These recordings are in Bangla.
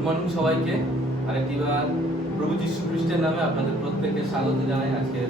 গুড মর্নিং সবাইকে। আরেকটিবার প্রভু যীশু খ্রিস্টের নামে আপনাদের প্রত্যেককে স্বাগত জানাই আজকের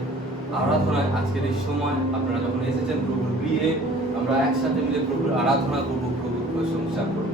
আরাধনায়। আজকের এই সময় আপনারা যখন এসেছেন প্রভুর গৃহে, আমরা একসাথে মিলে প্রভুর আরাধনা করব, প্রভুর প্রশংসা করব,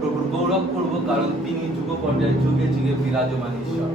প্রভুর গৌরব করব, কারণ তিনি যুগ পর্যায়ে যুগে যুগে বিরাজমান ঈশ্বর।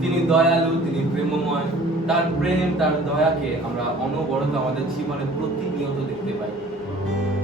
তিনি দয়ালু, তিনি প্রেমময়। তার প্রেম, তার দয়াকে আমরা অনবরত আমাদের জীবনে প্রতিনিয়ত দেখতে পাই।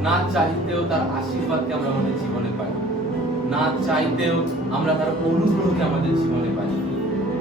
না চাইতেও তার আশীর্বাদকে আমরা আমাদের জীবনে পাই, না চাইতেও আমরা তার অনুগ্রহকে আমাদের জীবনে পাই।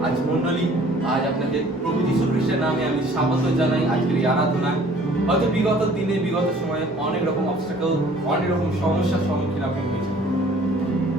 আজ মণ্ডলী, আজ আপনাকে প্রভু যীশু খ্রিস্টের নামে আমি স্বাগত জানাই আজকের এই আরাধনায়। হয়তো বিগত দিনে, বিগত সময়ে অনেক রকম অবস্টাকল, অনেক রকম সমস্যার সম্মুখীন আপনি হয়েছেন।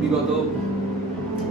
বিগত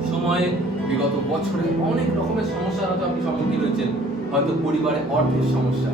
সময়ে, বিগত বছরে অনেক রকমের সমস্যার হয়তো আপনি সম্মুখীন হয়েছেন। হয়তো পরিবারে অর্থের সমস্যা,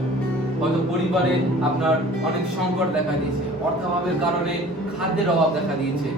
হয়তো পরিবারে আপনার অনেক সংকট দেখা দিয়েছে, অর্থাভাবের কারণে খাদ্যের অভাব দেখা দিয়েছে,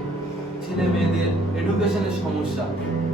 ছেলে মেয়েদের এডুকেশনের সমস্যা,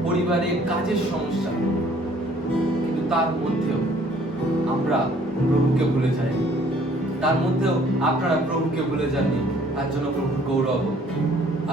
পরিবারে কাজের সমস্যা। কিন্তু তার মধ্যেও আমরা প্রভুকে ভুলে যাই, তার মধ্যেও আপনারা প্রভুকে ভুলে যাননি। তার জন্য প্রভুর গৌরব।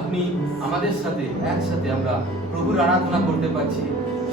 আপনি আমাদের সাথে একসাথে আমরা প্রভুর আরাধনা করতে পারছি,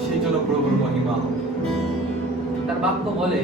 সেই জন্য প্রভুর মহিমা। তার বাক্য বলে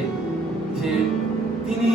যে তিনি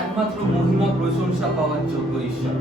একমাত্র মহিমা প্রশংসা পাওয়ার যোগ্য ঈশ্বর।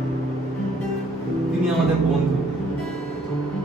তিনি আমাদের বন্ধু।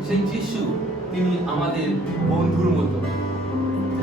সেই যিশু, তিনি আমাদের বন্ধুর মতো।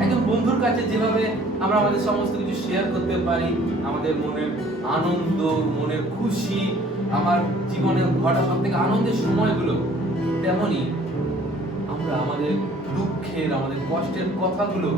একজন বন্ধুর কাছে যেভাবে আমরা আমাদের সমস্ত কিছু শেয়ার করতে পারি, আমাদের মনের আনন্দ, মনের খুশি, আমার জীবনে ঘটা সব থেকে আনন্দের সময়গুলো, তেমনি আমরা আমাদের দুঃখের, আমাদের কষ্টের কথাগুলো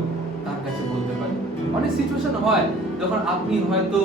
তার কাছে বলতে পারি। অনেক সিচুয়েশন হয় যখন আপনি হয়তো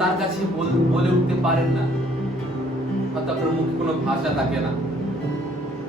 তার কাছে বলে উঠতে পারেন না, হয়তো আপনার মুখে কোনো ভাষা থাকে না।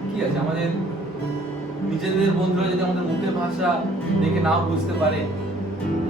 কি আছে, আমাদের নিজেদের বন্ধুরা যদি আমাদের মুখের ভাষা দেখে নাও বুঝতে পারে,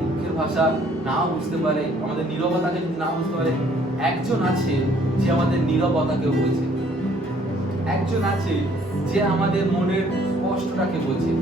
মুখের ভাষা নাও বুঝতে পারে, আমাদের নীরবতাকে যদি নাও বুঝতে পারে, একজন আছে যে আমাদের নীরবতাকেও বোঝে। একজন আছে যে আমাদের মনের কষ্টটাকে বোঝে।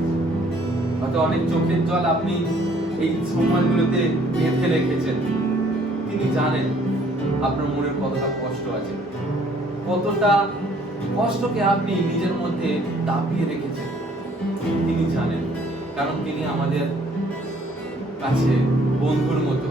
হয়তো অনেক চোখের জল আপনি এই সময়গুলোতে বেঁধে রেখেছেন। তিনি জানেন আপনার মনের কতটা কষ্ট আছে, কতটা কষ্টকে আপনি নিজের মধ্যে দাবিয়ে রেখেছেন। তিনি জানেন, কারণ তিনি আমাদের কাছে বন্ধুর মতো।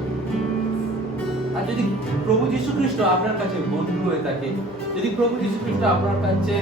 আর যদি প্রভু যীশু খ্রিস্ট আপনার কাছে বন্ধু হয়ে থাকে, যদি প্রভু যীশু খ্রিস্ট আপনার কাছে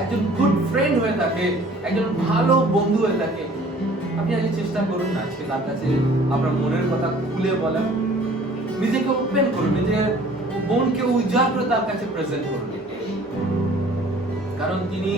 একজন গুড ফ্রেন্ড হয়ে থাকে, একজন ভালো বন্ধু হয়ে থাকে, আপনি আজ চেষ্টা করুন না আজকে তার কাছে আপনার মনের কথা খুলে বলা, নিজেকে ওপেন করুন, নিজের মনকে উজাড় করে তার কাছে প্রেজেন্ট করুন। কারণ তিনি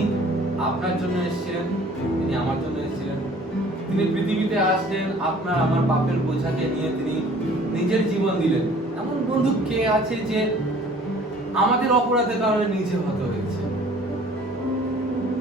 আপনার জন্য এসেছিলেন, তিনি আমার জন্য এসেছিলেন। তিনি পৃথিবীতে আসলেন আপনার আমার পাপের বোঝাকে নিয়ে, তিনি নিজের জীবন দিলেন। এমন বন্ধু কে আছে যে আমাদের অপরাধের কারণে নিজে হত হয়েছে?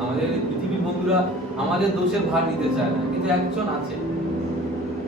আমাদের পৃথিবীর বন্ধুরা আমাদের দোষের ভার নিতে চায় না, কিন্তু একজন আছে,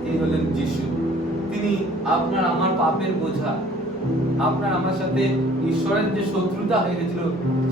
তিনি হলেন যিশু। তিনি আপনার আমার পাপের বোঝা, আপনার আমার সাথে ঈশ্বরের যে শত্রুতা হয়ে গেছিল,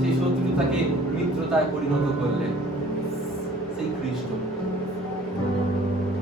সেই শত্রুতাকে মিত্রতায় পরিণত করলেন। সেই খ্রিস্ট,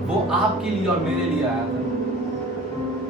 वो आपके लिए और मेरे लिए आया था।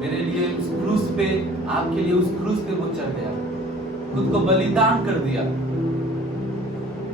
मेरे लिए उस क्रूस पे, आपके लिए उस क्रूस पे वो चढ़ गया, खुद को बलिदान कर दिया,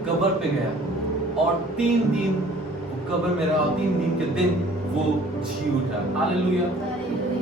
कब्र पे गया और 3 दिन कब्र में रहा। 3 दिन के दिन वो जी उठा। हालेलुया।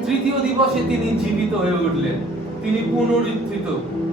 তৃতীয় দিবসে তিনি জীবিত হয়ে উঠলেন, তিনি পুনরুত্থিত,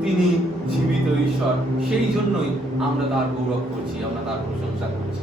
তিনি জীবিত ঈশ্বর। সেই জন্যই আমরা তার গৌরব করছি, আমরা তার প্রশংসা করছি।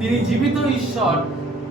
তিনি জীবিত ঈশ্বর,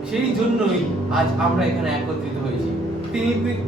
সেই জন্যই আজ আমরা এখানে একত্রিত হয়েছি।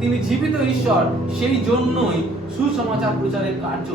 তিনি জীবিত ঈশ্বর, সেই জন্যই সুসমাচার প্রচারের কার্য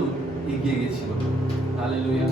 এগিয়ে গেছিল। হালেলুয়া।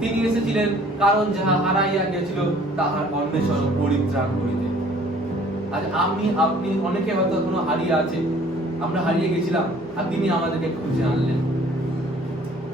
তিনি এসেছিলেন কারণ যাহা হারাইয়া গেছিল তাহার অন্বেষণ পরিত্রাণ করিতে। আজ আপনি অনেকে হয়তো এখনো হারিয়ে আছে, আমরা হারিয়ে গেছিলাম, আর তিনি আমাদেরকে খুঁজে আনলেন,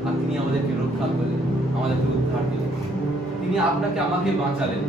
আর তিনি আমাদেরকে রক্ষা করলেন, আমাদেরকে উদ্ধার দিলেন। তিনি আপনাকে আমাকে বাঁচালেন।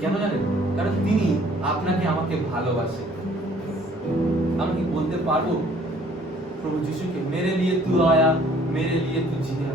কেন জানেন? কারণ তিনি আপনাকে আমাকে ভালোবাসেন। আমি কি বলতে পারবো প্রভু যিশুকে, मेरे लिए तू आया, मेरे लिए तू जिया,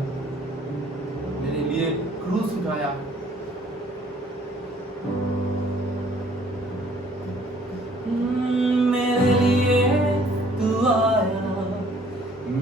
मेरे लिए क्रूस उठाया। मेरे लिए तू आया,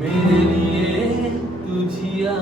मेरे लिए तू जिया,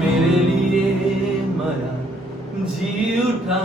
मेरे लिए मरा, जी उठा,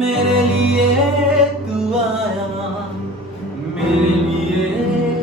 मेरे लिए तू आया, मेरे लिए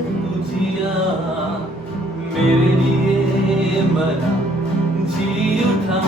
तू जिया, मेरे लिए मरा, जी उठा,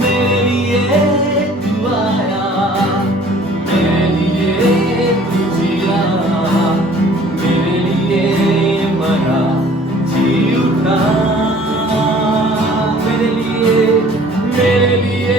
मेरे लिए तू आया, मेरे लिए तू जिया, मेरे लिए मरा, जी उठा, मेरे लिए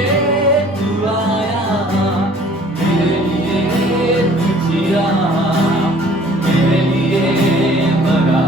तू आया, मेरे लिए तू जिया, मेरे लिए मरा,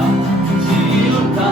जी उठा।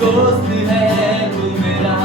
दोस्त है तू मेरा,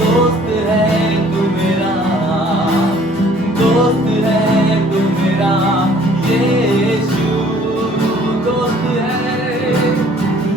दोस्त है तू मेरा, दोस्त है तू मेरा, यीशु दोस्त है,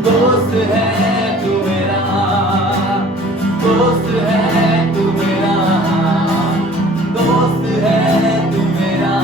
दोस्त है तू मेरा, दोस्त है तू मेरा, दोस्त है तू मेरा,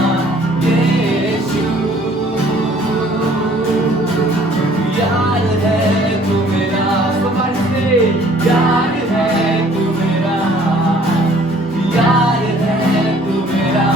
यीशु यार है तू मेरा, समझ से यार है तू मेरा, यार है तू मेरा,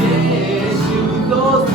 यीशु दोस्त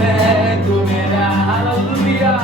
है तू मेरा, हालेलुया,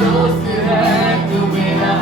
दोस्त है तू मेरा,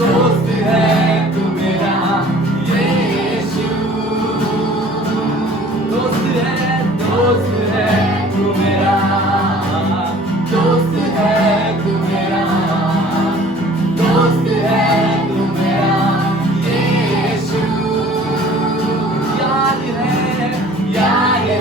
दोस्त है तू मेरा, यीशु दोस्त है तू मेरा, दोस्त है तू मेरा, दोस्त है तू मेरा, यीशु यार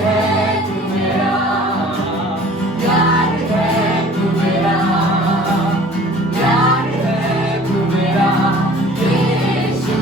है तू मेरा, यार है तू मेरा, यार है तू मेरा, यीशु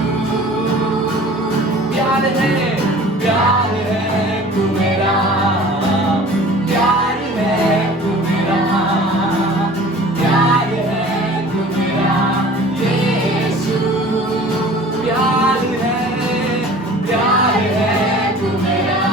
यार है तू मेरा, यार है तू मेरा, यार है तू मेरा, यीशु प्यार है तू मेरा,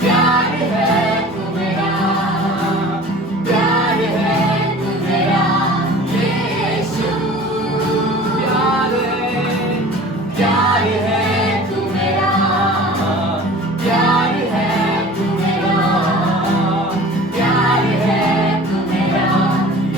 प्यार है तू मेरा, प्यार है तू मेरा, यीशु प्यार है तू मेरा, प्यार है तू मेरा, प्यार है तू मेरा,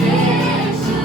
यीशु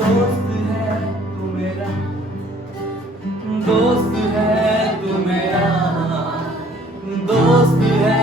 दोस्त है तू मेरा, दोस्त है तू मेरा, दोस्त है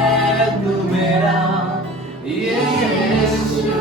तू मेरा, यीशु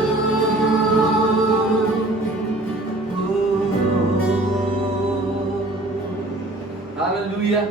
हालेलुया,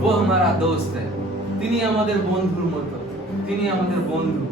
वो हमारा दोस्त है, তিনি আমাদের বন্ধুর মতো, তিনি আমাদের বন্ধু,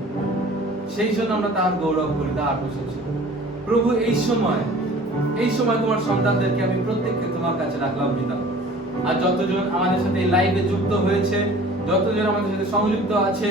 সেই জন্য আমরা তার গৌরব করি, তার প্রশংসা করি। প্রভু এই সময় তোমার সন্তানদেরকে আমি প্রত্যেককে তোমার কাছে রাখলাম পিতা। আর যতজন আমাদের সাথে এই লাইভে যুক্ত হয়েছে, যতজন আমাদের সাথে সংযুক্ত আছে,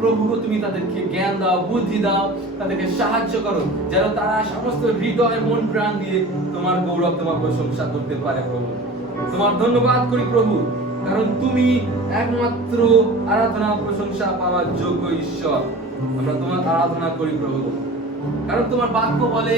প্রভু তুমি তাদেরকে জ্ঞান দাও, বুদ্ধি দাও, তাদেরকে সাহায্য করো, যেন তারা সমস্ত হৃদয় মন প্রাণ দিয়ে তোমার গৌরব, তোমার প্রশংসা করতে পারে। প্রভু তোমার ধন্যবাদ করি প্রভু, কারণ তুমি একমাত্র আরাধনা প্রশংসা পাওয়ার যোগ্য ঈশ্বর। আমরা তোমার আরাধনা করি প্রভু, কারণ তোমার বাক্য বলে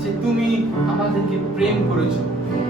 যে তুমি আমাদেরকে প্রেম করেছো।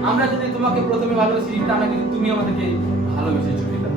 আমরা যদি তোমাকে প্রথমে ভালোবাসি, তা না কিন্তু তুমি আমাদেরকে ভালোবেসেছো পিতা।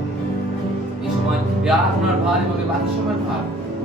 এই সময় এই আরাধনার ভার এবং বাকি সময়ের ভার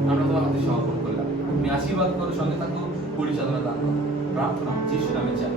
আমরা তোমার হাতে সমর্পণ করলাম। তুমি আশীর্বাদ করো, সঙ্গে থাকো, পরিচালনা দান করো। প্রার্থনা যিশু নামে চাই।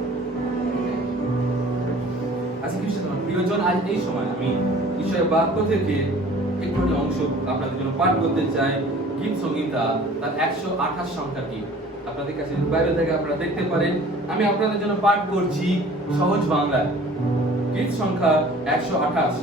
আজকে তোমার প্রিয়জন, আজ এই সময় আমি ঈশ্বরের বাক্য থেকে একটু অংশ আপনাদের জন্য পাঠ করতে চাই। গীত সংহিতা তার 128 সংখ্যাটি আপনাদের কাছে বাইরে থেকে আপনারা দেখতে পারেন। আমি আপনাদের জন্য পাঠ করছি সহজ বাংলায়। গীত সংখ্যা 128।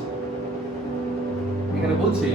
এখানে বলছে,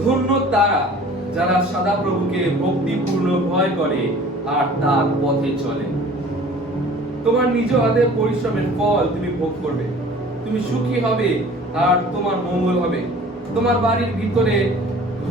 ধন্য তারা যারা সদা প্রভুকে ভক্তিপূর্ণ ভয় করে আর তার পথে চলে। তোমার নিজ হাতে পরিশ্রমের ফল তুমি ভোগ করবে, তুমি সুখী হবে আর তোমার মঙ্গল হবে। তোমার বাড়ির ভিতরে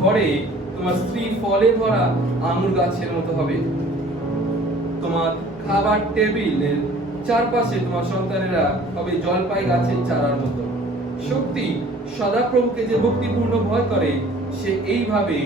ঘরে তোমার স্ত্রী ফলে ভরা আঙুর গাছের মতো হবে। তোমার খাবার টেবিলের চারপাশে তোমার সন্তানেরা হবে জলপাই গাছের চারার মতো। শক্তি। সদাপ্রভুকে যে ভক্তিপূর্ণ ভয় করে সে এইভাবে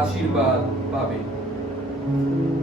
আশীর্বাদ পাবে।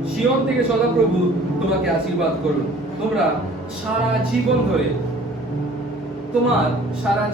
সিয়ন থেকে সদাপ্রভু তোমাকে আশীর্বাদ করুন। তোমরা সারা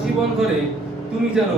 জীবন ধরে তুমি যেন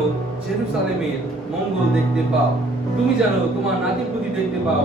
জেরুসালেমের মঙ্গল দেখতে পাও, তুমি যেন তোমার নাতিপুতি দেখতে পাও,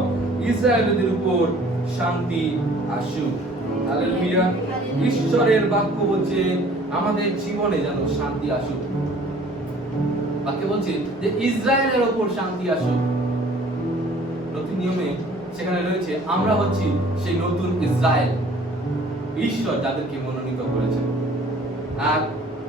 ইসরায়েলদের উপর শান্তি আসুক। হালেলুয়া। ঈশ্বরের বাক্য বলছে আমাদের জীবনে যেন শান্তি আসুক। বাক্য বলছে যে ইসরায়েলের উপর শান্তি আসুক। নতুন নিয়মে সেখানে রয়েছে আমরা হচ্ছি সেই নতুন ইসরায়েল। ঈশ্বর তাদেরকে মনোনীত করেছেন, আর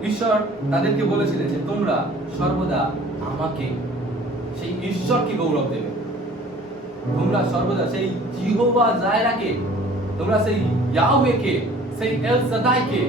ঈশ্বর তাদেরকে বলেছিলেন যে তোমরা সর্বদা আমাকে, সেই ঈশ্বরকে গৌরব দেবে। তোমরা সর্বদা সেই জিহোভা জায়রাকে, তোমরা সেই ইয়াহওয়েকে, সেই এল সাদাইকে,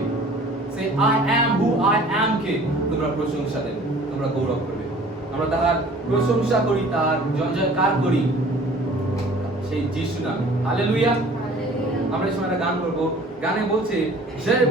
সেই I am who I am কে তোমরা প্রশংসা দেবে, তোমরা গৌরব করবে। আমরা তার প্রশংসা করি, তার জয় জয়কার করি সেই যিশু নামে। হালেলুয়া। আমরা এই সময় একটা গান করব। গানে বলছে জয়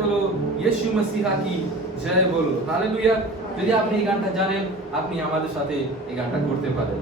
বলো ইয়েশু মসিহা কি জয় বলো। হালেলুয়া। যদি আপনি এই গানটা জানেন, আপনি আমাদের সাথে এই গানটা করতে পারেন।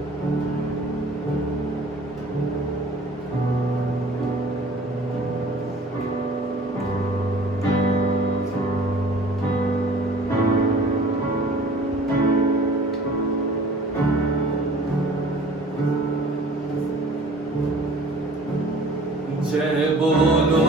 जय बोलो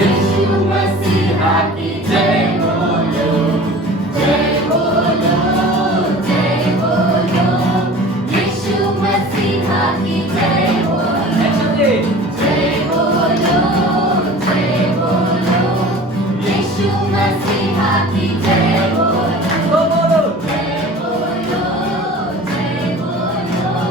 यीशु मसीहा की जय बोलो यीशु मसीहा की जय बोलो यीशु मसीहा की जय बोलो यीशु मसीहा की जय बोलो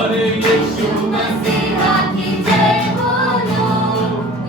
अरे यीशु मसीहा की जय बोलो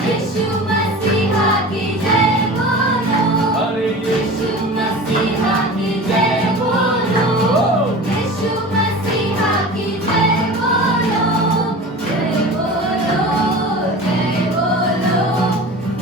यीशु मसीहा की जय बोलो अरे यीशु मसीहा की जय बोलो यीशु मसीहा की जय बोलो जय बोलो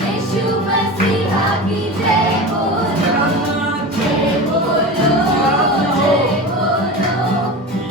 यीशु मसीहा की जय बोलो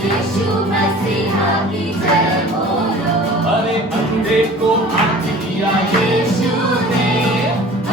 यीशु मसीहा की जय बोलो अरे अंधे को आँख दिया यीशु ने,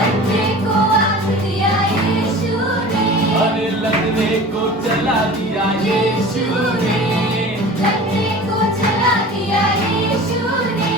अंधे को आँख दिया यीशु ने अरे लंगड़े को चला दिया यीशु ने, लंगड़े को चला दिया यीशु ने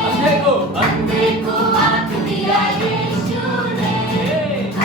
अंधे को आँख दिया यीशु ने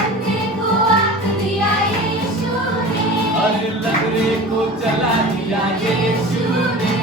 अंधे को आँख दिया यीशु ने अरे लंगड़े को चला दिया यीशु ने,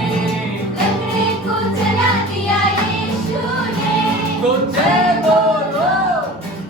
लंगड़े को चला दिया यीशु ने तो जय बोलो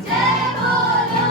जय बोलो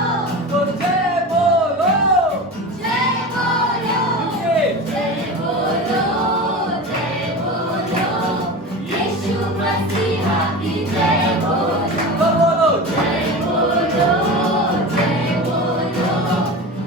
तो जय बोलो जय बोलो जय बोलो यीशु मसीहा की जय बोलो तो बोलो जय बोलो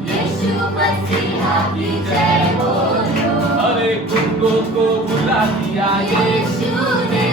यीशु मसीहा की जय बोलो अरे गुंगों को बुला दिया यीशु ने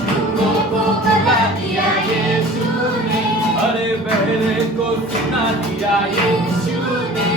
तुमको को बुला दिया यीशु ने अरे बहरे को सुना दिया यीशु ने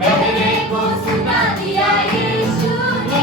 बहरे को सुना दिया यीशु ने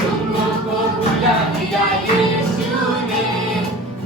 तुमको को बुला दिया यीशु ने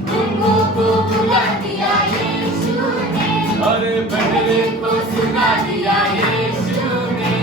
तुमको को बुला दिया यीशु ने अरे बहरे को सुना दिया यीशु ने,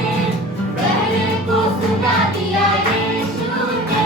बहरे को सुना दिया यीशु ने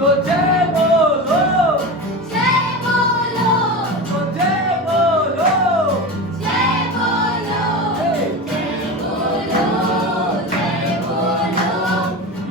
तो जय बोलो जय बोलो तो जय बोलो जय बोलो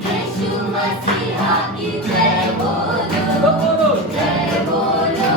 यीशु मसीहा की जय बोलो तो बोलो जय बोलो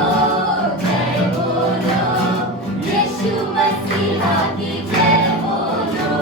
यीशु मसीहा की जय बोलो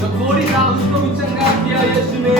तो कोड़ी था उसको भी चंगा किया यीशु ने,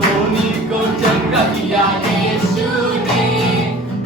कोनी को चंगा किया यीशु ने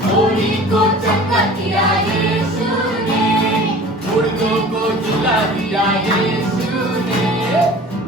कोड़ी को चंगा किया यीशु ने मुर्दों को जिला दिया यीशु ने,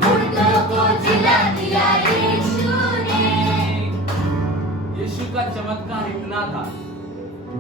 मुर्दों को जिला दिया यीशु ने बना था,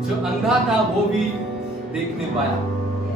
जो अंधा था वो भी देखने पाया,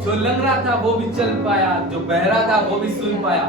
जो लंगड़ा था वो भी चल पाया, जो बहरा था वो भी सुन पाया,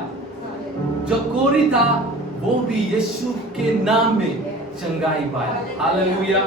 जो कोरी था वो भी यीशु के नाम में चंगाई पाया। हालेलुया।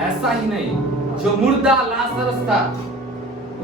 ऐसा ही नहीं, जो मुर्दा लाजरस था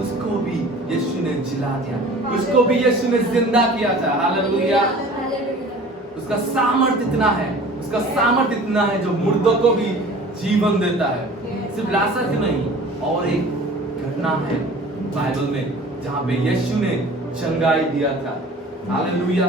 उसको भी यीशु ने जिला दिया, उसको भी यीशु ने जिंदा किया था। हालेलुया। उसका सामर्थ इतना है, उसका सामर्थ इतना है जो मुर्दों को भी जीवन देता है। सिर्फ लाजर ही नहीं, और एक घटना है बाइबल में जहां पे यीशु ने चंगाई दिया था। हालेलुया।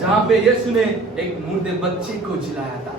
जहां पे यीशु ने एक मुर्दे बच्चे को जिलाया था।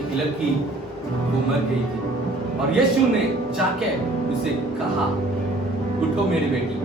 एक लड़की वो मर गई थी और यीशु ने जाके उसे कहा, उठो मेरी बेटी,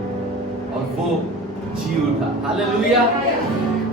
और वो जी उठा। हालेलुया।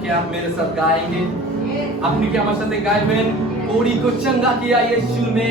क्या आप मेरे साथ गाएंगे? अपनी क्या हमारे साथ गाएं? कोड़ी को चंगा किया यीशु ने,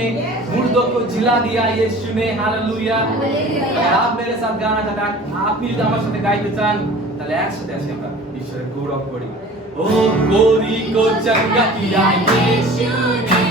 मुर्दों को जिला दिया यीशु ने। हालेलुया। अगर आप मेरे साथ गाना चाहते हैं, আপনি যদি আমার সাথে গাইতে চান, তাহলে একসাথে আসি আমরা ঈশ্বরের গৌরব করি। ও कोड़ी को चंगा किया यीशु ने,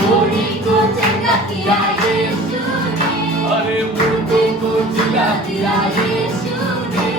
कोड़ी को चंगा किया यीशु ने, अरे मुर्दों को जिला दिया यीशु ने,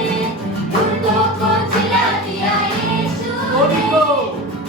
मुर्दों को जिला दिया यीशु ने,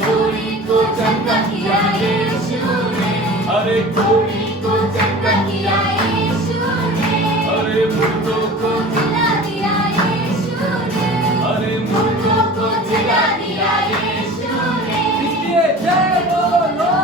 कोड़ी को चंगा किया यीशु ने, अरे कोड़ी को चंगा किया यीशु ने, अरे मुर्दों को जिला दिया यीशु ने, अरे मुर्दों को जिला दिया यीशु ने। इसलिए जय बोलो,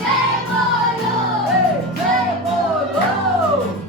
जय बोलो, जय बोलो,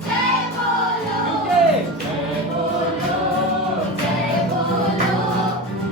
जय बोलो, क्योंकि जय बोलो,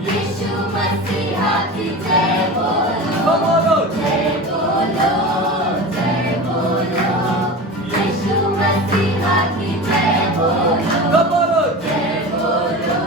यीशु मसीहा की जय बोलो, बोलो जय बोलो, यीशु मसीहा की जय बोलो, बोलो जय बोलो,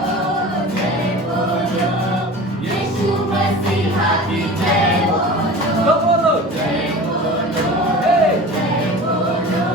यीशु मसीहा की जय बोलो, बोलो जय बोलो,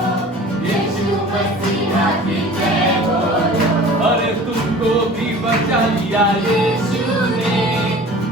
यीशु मसीहा की जय बोलो। अरे तुमको भी बचा लिया यीशु ने,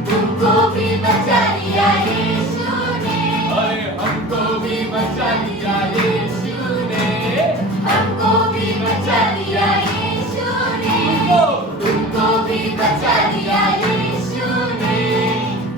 तुमको भी बचा लिया यीशु ने, अरे हमको भी बचा लिया यीशु ने, हमको भी बचा लिया यीशु ने, तुमको भी बचा लिया यीशु ने,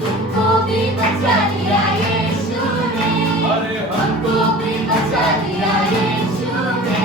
तुमको भी बचा लिया यीशु ने, अरे हमको भी बचा लिया यीशु ने,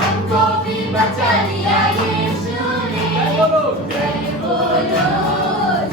हमको भी बचा लिया यीशु ने। बोलो जय बोलो,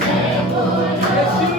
जय बोलो, यीशु,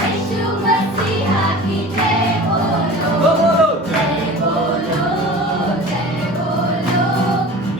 यीशु मसीहा की जय बोलो, बोलो जय बोलो,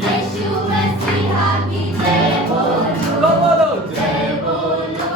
यीशु मसीहा की जय बोलो, बोलो जय बोलो,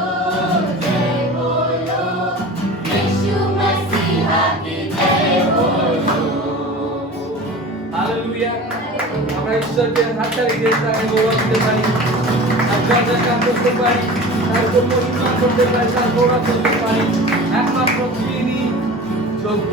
यीशु मसीहा की जय बोलो। हालेलुया। আমরা ঈশ্বরকে হাততালি দিয়ে তাকে গৌরব দিতে পারি, আর জয় গান করতে পারি, তার মহিমা করতে পারি, তার গৌরব করতে পারি। একমাত্র তিনি যোগ্য,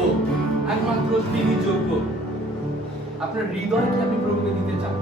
একমাত্র তিনি যোগ্য। আপনার হৃদয় কি আপনি প্রভুকে দিতে চান?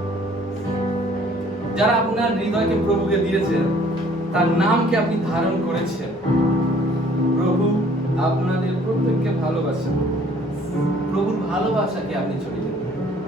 যারা আপনার হৃদয়কে প্রভুকে দিয়েছেন, তার নামকে আপনি ধারণ করেছেন, প্রভু আপনাদের প্রত্যেককে ভালোবাসেন। প্রভুর ভালোবাসাকে আপনি চলে যান।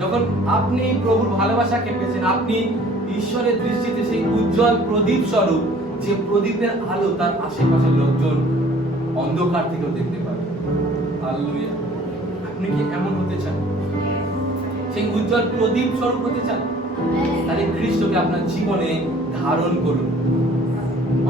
যখন আপনি প্রভুর ভালোবাসাকে পেয়েছেন, আপনি ঈশ্বরের দৃষ্টিতে সেই উজ্জ্বল প্রদীপ স্বরূপ, যে প্রদীপের আলো তার আশেপাশের লোকজন অন্ধকার থেকেও দেখতে পাবে। হালেলুয়া। আপনি কি এমন হতে চান? সেই উজ্জ্বল প্রদীপ স্বরূপ হতে চান? তাহলে খ্রিস্টকে আপনার জীবনে ধারণ করুন।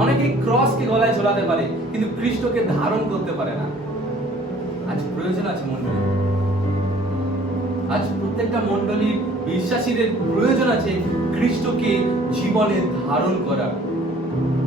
অনেকে ক্রসকে গলায় ঝোলাতে পারে, কিন্তু খ্রিস্টকে ধারণ করতে পারে না। আজ প্রয়োজন আছে মণ্ডলী, আজ প্রত্যেকটা মণ্ডলীর বিশ্বাসীদের প্রয়োজন আছে খ্রিস্টকে জীবনে ধারণ করা।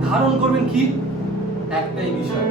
ধারণ করবেন কি? একটাই বিষয়,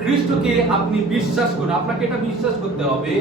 খ্রিস্টকে আপনি বিশ্বাস করুন। আপনাকে এটা বিশ্বাস করতে হবে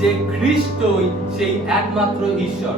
যে খ্রিস্টই সেই একমাত্র ঈশ্বর,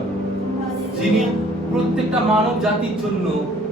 যিনি প্রত্যেকটা মানব জাতির জন্য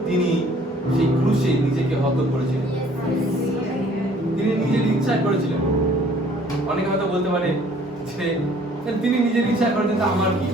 তিনি সেই ক্রুশে নিজেকে হত করেছিলেন। তিনি নিজের ইচ্ছা করেছিলেন। অনেকে হয়তো বলতে পারে যে তিনি নিজের ইচ্ছা করেছেন, তা আমার কি?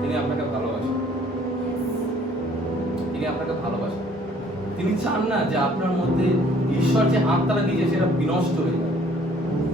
তিনি আপনাকে ভালোবাসেন, তিনি আপনাকে ভালোবাসেন। তিনি চান না যে আপনার মধ্যে ঈশ্বর যে আত্মাটা নিজে সেটা বিনষ্ট হয়ে যায়।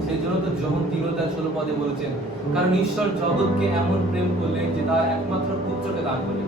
সেই জন্য তো যখন 3:16 বলেছেন, কারণ ঈশ্বর জগৎকে এমন প্রেম করলেন যে তার একমাত্র পুত্রকে দান করলেন,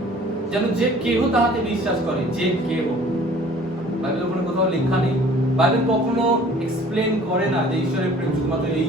যেন যে কেহ তাহাতে বিশ্বাস করে, যে কেহ। বাইবেলের ওখানে কোথাও লেখা নেই, বাইবেল কখনো এক্সপ্লেন করে না যে ঈশ্বরের প্রেম শুধুমাত্র এই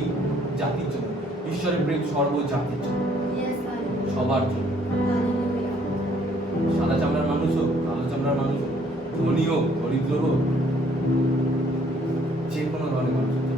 জাতির জন্য। ঈশ্বরের প্রেম সর্বজাতির জন্য, সবার জন্য। সাদা চামড়ার মানুষ হোক, কালো চামড়ার মানুষ হোক, ধনী হোক, দরিদ্র হোক, যে কোনো ধরনের মানুষ হোক,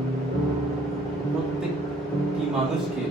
প্রত্যেকটি মানুষকে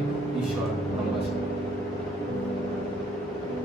ঈশ্বর ভালোবাসেন।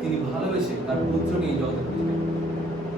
তিনি ভালোবেসে তার পুত্রকে এই জগতে পাঠিয়েছেন।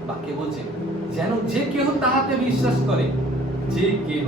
বাক্যে বলছে যেন যে কেহ তাহাতে বিশ্বাস করে, যে কেহ।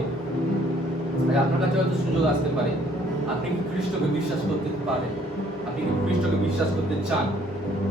আপনার কাছে হয়তো সুযোগ আসতে পারে, আপনি কি খ্রিস্টকে বিশ্বাস করতে পারেন? আপনি কি খ্রিস্টকে বিশ্বাস করতে চান?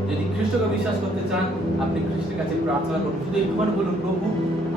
যদি খ্রিস্টকে বিশ্বাস করতে চান, আপনি খ্রিস্টের কাছে প্রার্থনা করুন, শুধু একবার বলুন, প্রভু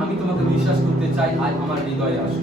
আমি তোমাকে বিশ্বাস করতে চাই, আজ আমার হৃদয়ে আসো,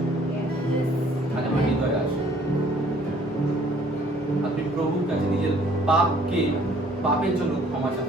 আজ আমার হৃদয়ে আসো। আপনি প্রভুর কাছে নিজের পাপের জন্য ক্ষমা চান।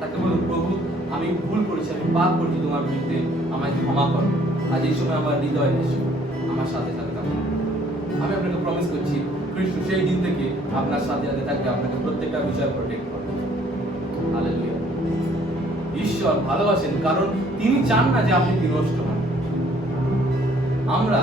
তাকে বলুন, প্রভু আমি ভুল করেছি, আমি পাপ করেছি তোমার বিরুদ্ধে, আমায় ক্ষমা করো, আজ এই সময় আমার হৃদয়ে এসো, আমার সাথে সাথে থাকো। আমি আপনাকে প্রমিস করছি, খ্রিস্ট সেই দিন থেকে আপনার সাথে সাথে থাকবে, আপনাকে প্রত্যেকটা বিষয় প্রোটেক্ট করবে। হালেলুয়া। ঈশ্বর ভালোবাসেন কারণ তিনি চান না যে আপনি বিনষ্ট হন। আমরা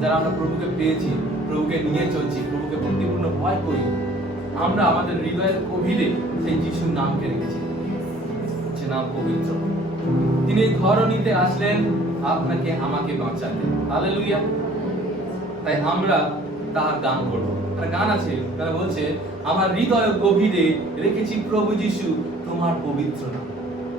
যারা আমরা প্রভুকে পেয়েছি, প্রভুকে নিয়ে চলছি, প্রভুকে ভক্তিপূর্ণ ভয় করি, আমরা আমাদের হৃদয়ের গভীরে সেই যিশুর নামকে রেখেছি, যে নাম পবিত্র। তিনি এই ধরনীতে আসলেন আপনাকে আমাকে বাঁচাতে। হালেলুয়া। তাই আমরা তার গান করব। একটা গান আছে, তারা বলছে, আমার হৃদয় গভীরে রেখেছি প্রভু যিশু তোমার পবিত্র নাম,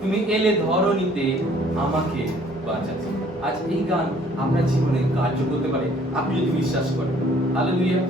তুমি এলে ধরনীতে আমাকে বাঁচাতে। আজ এই গান আপনার জীবনে কার্য করতে পারে, আপনি যদি বিশ্বাস করেন। হালেলুয়া।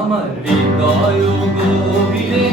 আমার হৃদয় গভীরে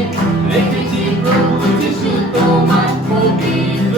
রেখেছি প্রভু যিশু তোমার পবিত্র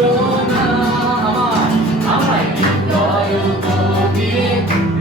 নাম, আমার হৃদয় গভীরে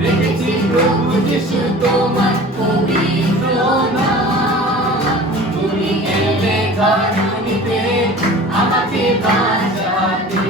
রেখেছি প্রভু যিশু তোমার পবিত্র নাম, তুমি এলে ধরনীতে আমাকে বাঁচাতে,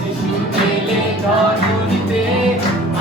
যিশু এলে ধরনীতে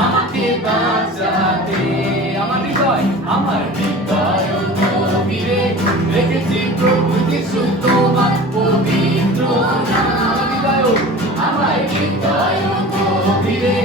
আমাকে বাঁচাতে। আমার হৃদয় গভীরে রেখেছি প্রভু যিশু তোমার পবিত্র নাম, আমার হৃদয় গভীরে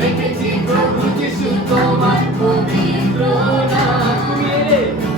রেখেছি প্রভু যিশু তোমার পবিত্র নাম,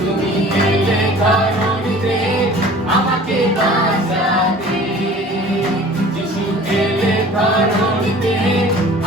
তুমি এলে ধরনীতে আমাকে বাঁচাতে, যিশু এলে ধরনীতে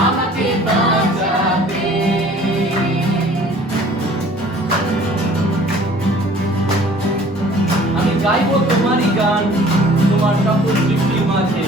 আমাকে বাঁচাতে। গাইব তোমারই গান তোমার সকল সৃষ্টির মাঝে,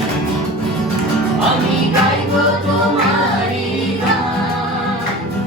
আমি গাইব তোমারই গান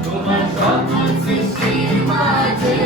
তোমার সকল সৃষ্টির মাঝে,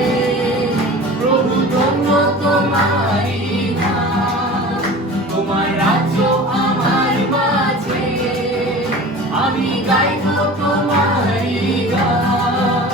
প্রভু ধন্য তোমারই নাম, তোমার রাজ্য আমার মাঝে, আমি গাইব তোমারই গান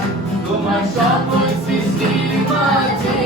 তোমার সকল সৃষ্টির মাঝে,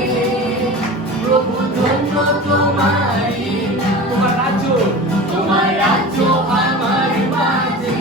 প্রভু ধন্য তোমারই নাম, তোমার রাজ্য আমার মাঝে,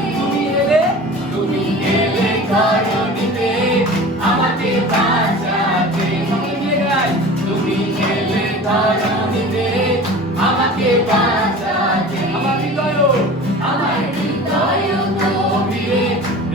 তুমি এলে ধরনীতে আমাকে বাঁচাতে, তুমি এলে ধরনীতে আমাকে বাঁচাতে। আমার হৃদয় গভীরে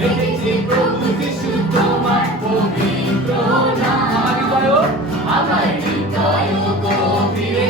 রেখেছি প্রভু যিশু তোমার পবিত্র নাম, আমার হৃদয় গভীরে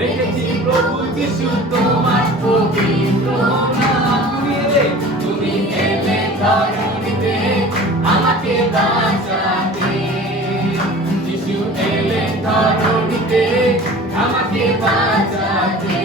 রেখেছি প্রভু যিশু তোমার পবিত্র নাম, তুমি এলে ধরনীতে আমাকে বাঁচাতে, যিশু এলে ধরনীতে আমাকে বাঁচাতে।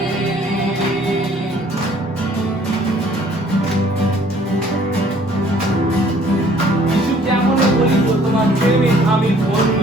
যিশু কেমন বলিব তোমার প্রেমে আমি ধন্য,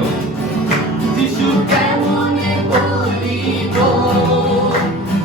যিশু কেমন বলিব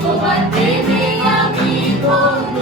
তোমার প্রেমে আমি ধন্য,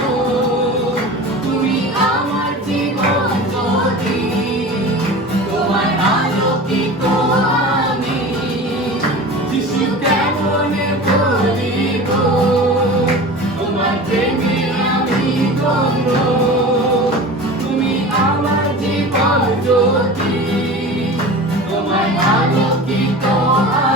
তুমি আমার জীবন যদি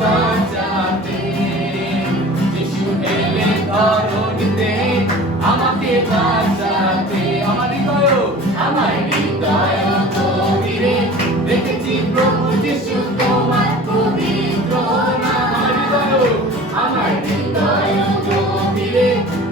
বাঁচাতে। যিশু এলে ধরণীতে আমাকে বাঁচাতে। আমার হৃদয় গভীরে দেখেছি প্রভু যিশু তোমার পবিত্র নাম। আমার হৃদয় গভীরে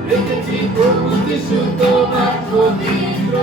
দেখেছি প্রভু যিশু তোমার পবিত্র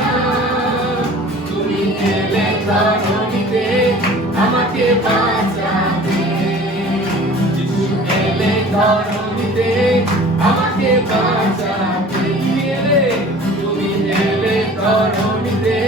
নাম। তুমি এলে ধরণীতে আমাকে বাঁচাতে। যিশু এলে ধরণীতে আমাকে বাঁচাতে। তুমি এলে ধরণীতে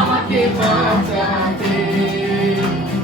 আমাকে বাঁচাতে।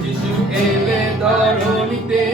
যিশু এলে ধরণীতে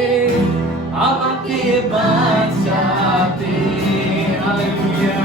আমাকে বাঁচাতে। Hallelujah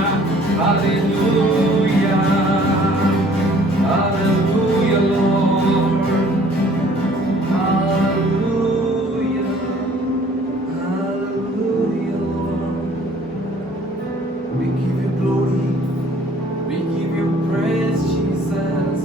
hallelujah hallelujah Lord hallelujah hallelujah Lord. We give you glory, we give you praise Jesus.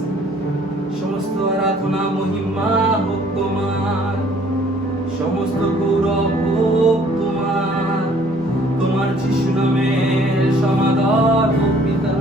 সমস্ত আরাধনা মহিমা হোক তোমার, সমস্ত গৌরব হোক তোমার। তোমার যিশু নামে সমাদর হোক পিতা।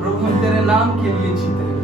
प्रभु हम तेरे नाम के लिए जीते हैं।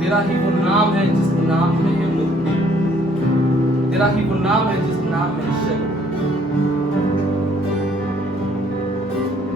तेरा ही वो नाम है जिस नाम में है मुक्ति। तेरा ही वो नाम है जिस नाम में है शक्ति।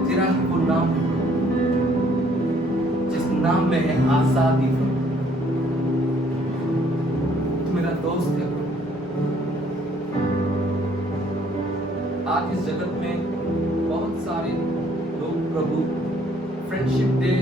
तेरा ही वो नाम है जिस नाम में है आजादी। तू मेरा दोस्त है। आज इस जगत में बहुत सारे लोग प्रभु फ्रेंडशिप डे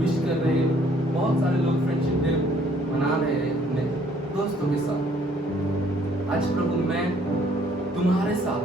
विश कर रहे हैं। बहुत सारे लोग फ्रेंडशिप डे मना रहे हैं अपने दोस्तों के साथ। आज प्रभु मैं तुम्हारे साथ,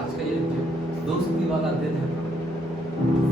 आज का ये जो दोस्ती वाला दिन है,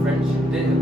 फ्रेंडशिप डे है,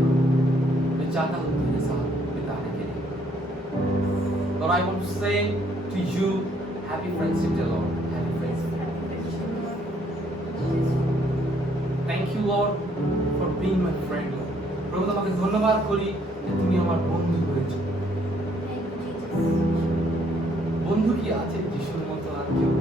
मैं चाहता हूँ तुम्हारे साथ बिताने के लिए। और I want to say to you, happy friendship day, Lord. Happy friendship. Thank you, Lord, for being my friend. প্রভু তোমাকে ধন্যবাদ করি যে তুমি আমার বন্ধু হয়েছো। বন্ধু কি আছে যিশুর মতো আর কেউ?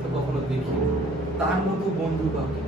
তো কখনো দেখি তার মতো বন্ধু কাউকে।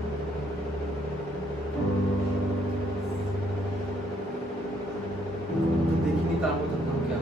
দেখিনি তার মতো কাউকে।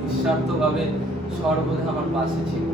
নিঃস্বার্থভাবে সর্বদা আমার পাশে ছিল।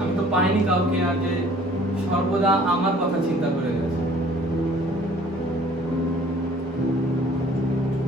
আমি তো পাইনি কাউকে আর যে সর্বদা আমার কথা চিন্তা করে গেছে।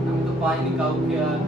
আমি তো পাইনি কাউকে আর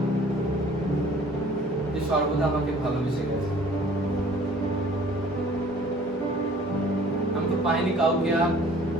যে সর্বদা আমাকে ভালোবেসে গেছে। আমি তো পাইনি কাউকে আর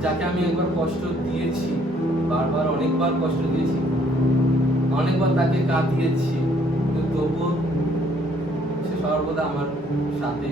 যাকে আমি একবার কষ্ট দিয়েছি, বারবার অনেকবার কষ্ট দিয়েছি, অনেকবার তাকে কাঁদিয়েছি, কিন্তু তবুও সে সর্বদা আমার সাথে,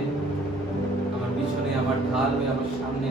আমার পিছনে, আমার ঢাল হয়ে আমার সামনে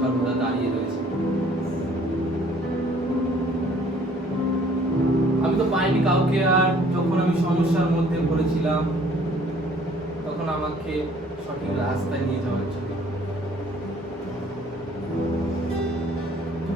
সর্বদা দাঁড়িয়ে রয়েছে। আমি তো পাইনি কাউকে আর যখন আমি সমস্যার মধ্যে পড়েছিলাম তখন আমাকে সঠিক রাস্তায় নিয়ে যাওয়ার জন্য।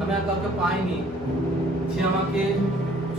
আমি আর কাউকে পাইনি যে আমাকে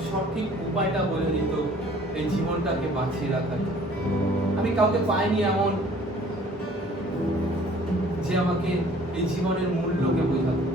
সঠিক উপায়টা বলে দিত এই জীবনটাকে বাঁচিয়ে রাখার। আমি কাউকে পাইনি এমন যে আমাকে এই জীবনের মূল্যকে বোঝাতো।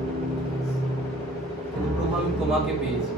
কিন্তু প্রভু আমি তোমাকে পেয়েছি।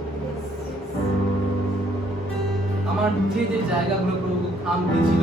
আমার যে যে জায়গাগুলো প্রভু খামতি ছিল,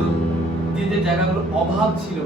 যে যে জায়গাগুলো অভাব ছিল,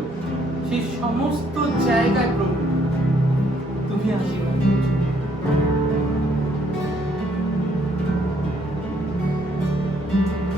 সেই সমস্ত জায়গায় প্রভু তুমি আশীর্বাদ করেছো।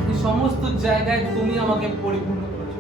এই সমস্ত জায়গায় তুমি আমাকে পরিপূর্ণ করেছো।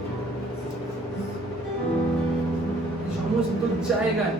এই সমস্ত জায়গায়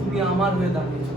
তুমি আমার হয়ে দাঁড়িয়েছো।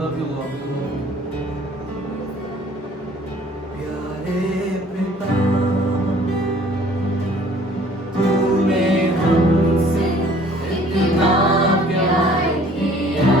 Love you, Lord. We love you. प्यारे पिता, तूने हमसे इतना प्यार किया,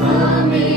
हमें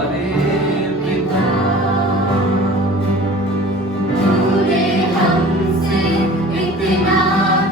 प्यारे पिता तूने हमसे इतना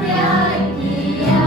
प्यार किया,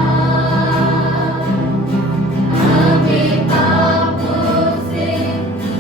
हमें पापों से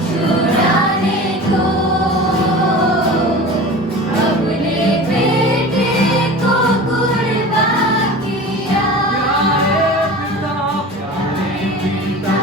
छुड़ाने को अपने बेटे को कुर्बान किया। प्यारे पिता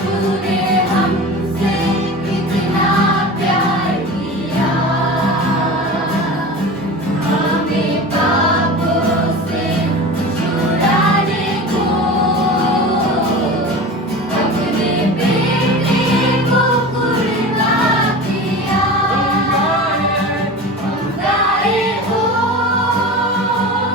तूने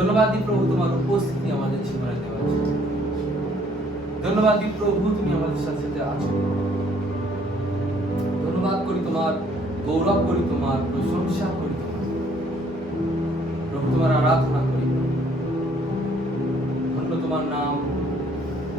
ধন্যবাদ দিই প্রভু তোমার উপস্থিতি আমাদের জীবনে দেওয়ার জন্য। ধন্যবাদ দিই প্রভু তুমি আমাদের সাথে সাথে আছো। ধন্যবাদ করি তোমার, গৌরব করি তোমার, প্রশংসা করি তোমার প্রভু, তোমার আরাধনা করি। ধন্য তোমার নাম,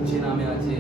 যে নামে আছে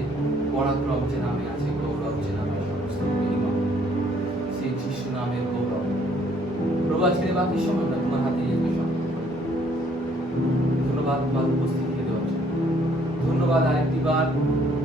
পরাক্রম, যে নামে আছে গৌরব, যে নামে সমস্ত মহিমা, সেই যিশু নামের গৌরব প্রভু। আজকের বাকি সময় আমরা তোমার হাতে ধন্যবাদ তোমার উপস্থিতি দেওয়ার জন্য। ধন্যবাদ আরেকটি বার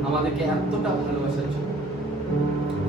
আমাদেরকে এতটা ভালোবাসার জন্য।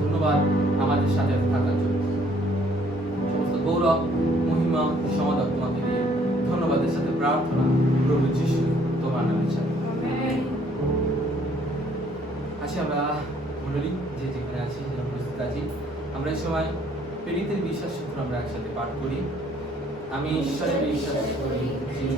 ধন্যবাদ আমাদের সাথে থাকার জন্য। সমস্ত গৌরব, মহিমা, সমাদর তোমাকে দিয়ে ধন্যবাদের সাথে প্রার্থনা প্রভু যিশু তোমার নামে চাই। আছি আমরা মণ্ডলী যে যেখানে আছি, যে উপস্থিত আছি, আমরা এই সময় প্রেরিতের বিশ্বাস সূত্র আমরা একসাথে পাঠ করি। আমি ঈশ্বরে বিশ্বাস করি, যিনি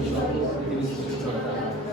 পৃথিবীর সৃষ্টিকর্তা,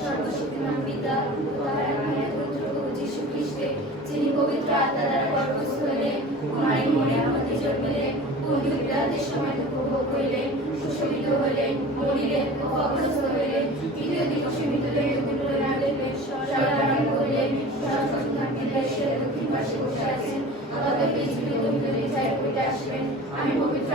সর্বশক্তিমান পিতা ও তার একমাত্র পুত্র প্রভু যীশু খ্রিস্টে, যিনি পবিত্র আত্মা দ্বারা গর্ভস্থ হইলেন, কুমারী মরিয়ম হতে জন্মিলেন, পন্তিয় পিলাতের সময় উপভোগ করিলেন, ক্রুশবিদ্ধ হইলেন, মরিলেন ও কবরস্থ হইলেন, তৃতীয় দিন জীবিত হইয়া পুনরুত্থান হইলেন, স্বর্গারোহণ করিলেন, সর্বশক্তিমান পিতা ঈশ্বরের দক্ষিণ পার্শ্বে বসে আছেন, আমাদের জীবিত মৃতদের বিচার করিতে আসবেন। আমি পবিত্র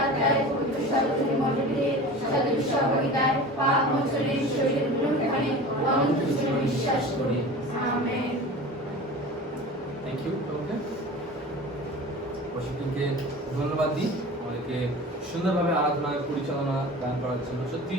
আত্মায়, পবিত্র সর্বজনীন মণ্ডলীতে, সাধু সহযোগিতায়, পাপ মোচনে, শরীরের পুনরুত্থানে ও অনন্ত জীবনে বিশ্বাস করি। আমেন। Thank you. ওকে, প্রশিক্ষণকে ধন্যবাদ দিই আমাদেরকে সুন্দরভাবে আরাধনায় পরিচালনা দান করার জন্য। সত্যি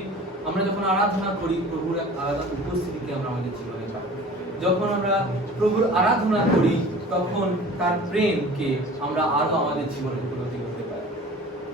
আমরা যখন আরাধনা করি, প্রভুর এক আলাদা উপস্থিতিকে আমরা আমাদের জীবনে পাই। যখন আমরা প্রভুর আরাধনা করি, তখন তার প্রেমকে আমরা আরো আমাদের জীবনে উপলব্ধি করতে পারি।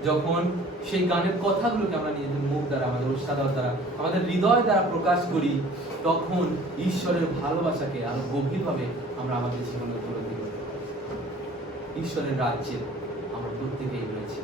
যখন সেই গানের কথাগুলোকে আমরা নিজেদের মুখ দ্বারা, আমাদের উৎসাহ দ্বারা, আমাদের হৃদয় দ্বারা প্রকাশ করি, তখন ঈশ্বরের ভালোবাসাকে আরো গভীরভাবে আমরা আমাদের জীবনে উপলব্ধি করতে পারি। ঈশ্বরের রাজ্যে আমরা প্রত্যেকেই রয়েছি।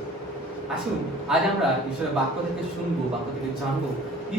আসুন আজ আমরা ঈশ্বরের বাক্য থেকে শুনবো, বাক্য থেকে জানবো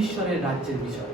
ঈশ্বরের রাজ্যের বিষয়।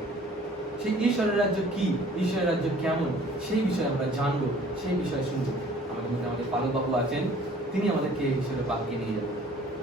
সেই ঈশ্বরের রাজ্য কি, ঈশ্বরের রাজ্য কেমন, সেই বিষয়ে আমরা জানবো, সেই বিষয়ে শুনবো। আমাদের মধ্যে আমাদের পালক বাবু আছেন, তিনি আমাদেরকে ঈশ্বরের বাক্যে নিয়ে যাবেন।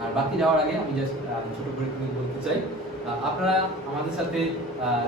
আর বাকি যাওয়ার আগে আমি জাস্ট ছোট করে বলতে চাই, আপনারা আমাদের সাথে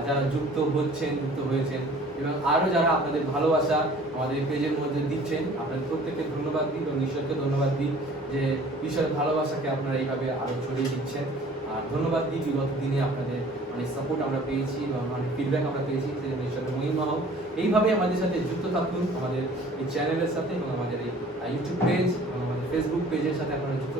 যারা যুক্ত হচ্ছেন, যুক্ত হয়েছেন, এবং আরো যারা আপনাদের ভালোবাসা আমাদের পেজের মধ্যে দিচ্ছেন, আপনাদের প্রত্যেককে ধন্যবাদ দিই এবং ঈশ্বরকে ধন্যবাদ দিই যে ঈশ্বরের ভালোবাসাকে আপনারা এইভাবে আরো ছড়িয়ে দিচ্ছেন। আর ধন্যবাদ দিই বিগত দিনে আপনাদের অনেক সাপোর্ট আমরা পেয়েছি এবং অনেক ফিডব্যাক আমরা পেয়েছি, সেজন্য ঈশ্বরের মহিমা হোক। এইভাবে আমাদের সাথে যুক্ত থাকুন, আমাদের এই চ্যানেলের সাথে এবং আমাদের এই ইউটিউব পেজ এবং আমাদের ফেসবুক পেজের সাথে আপনারা যুক্ত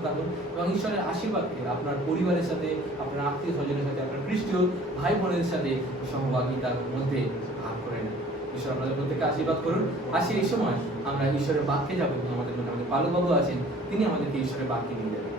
থাকুন এবং ঈশ্বরের আশীর্বাদকে আপনার পরিবারের সাথে, আপনার আত্মীয় স্বজনের সাথে, আপনার খ্রিস্টীয় ভাই বোনের সাথে সহভাগিতার মধ্যে ভাগ করে নেন। ঈশ্বর আপনাদের প্রত্যেককে আশীর্বাদ করুন। আসি এই সময় আমরা ঈশ্বরের বাক্যে যাবো এবং আমাদের মধ্যে আমাদের পালক বাবু আছেন, তিনি আমাদেরকে ঈশ্বরের বাক্যে নিয়ে যাবেন।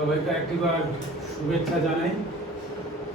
সবাইকে একটিবার শুভেচ্ছা জানাই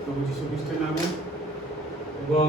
প্রভু যীশু খ্রিস্টের নামে, এবং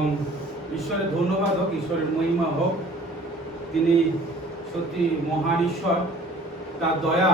ঈশ্বরের ধন্যবাদ হোক, ঈশ্বরের মহিমা হোক। তিনি সত্যি মহান ঈশ্বর, তার দয়া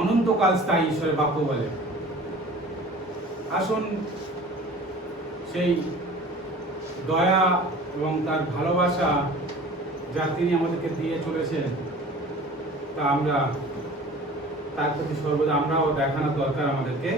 অনন্তকাল স্থায়ী, ঈশ্বরের বাক্য বলে। আসুন সেই দয়া এবং তার ভালোবাসা যা তিনি আমাদেরকে দিয়ে চলেছেন, তা আমরা তার প্রতি সর্বদা আমরাও দেখানো দরকার আমাদেরকে।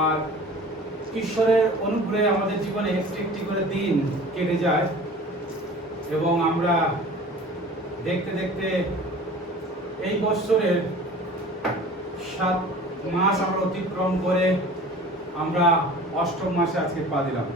আর ঈশ্বরের অনুগ্রহে আমাদের জীবনে একটি একটি করে দিন কেটে যায় এবং আমরা দেখতে দেখতে এই বছরের 7 মাস আমরা অতিক্রম করে আমরা 8ম মাসে আজকে পা দিলাম।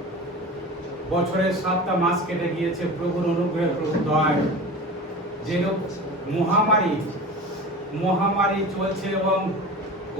বছরের 7টা মাস কেটে গিয়েছে প্রভুর অনুগ্রহে, প্রভুর দয়ায়। যে মহামারী চলছে এবং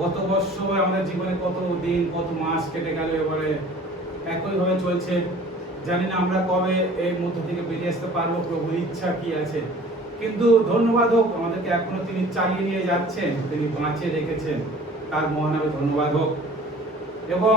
গত বছর আমাদের জীবনে কত দিন কত মাস কেটে গেল, এবারে একইভাবে চলছে। জানি না আমরা কবে এর মধ্য থেকে বেরিয়ে আসতে পারবো, প্রভুর ইচ্ছা কি আছে। কিন্তু ধন্যবাদ হোক, আমাদেরকে এখনো তিনি চালিয়ে নিয়ে যাচ্ছেন, তিনি বাঁচিয়ে রেখেছেন, তার মহানামে ধন্যবাদ হোক। এবং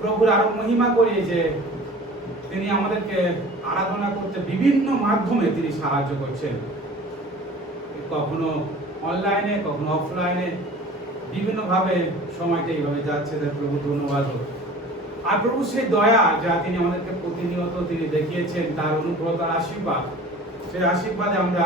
প্রভুর আরো মহিমা করি যে তিনি আমাদেরকে আরাধনা করতে বিভিন্ন মাধ্যমে তিনি সাহায্য করছেন, কখনো অনলাইনে কখনো অফলাইনে, বিভিন্ন ভাবে সময়টা এইভাবে যাচ্ছে। প্রভু ধন্যবাদ হোক। আর প্রভু সেই দয়া যা তিনি আমাদেরকে প্রতিনিয়ত তিনি দেখিয়েছেন, তার অনুগ্রহ, তার আশীর্বাদ, সেই আশীর্বাদে আমরা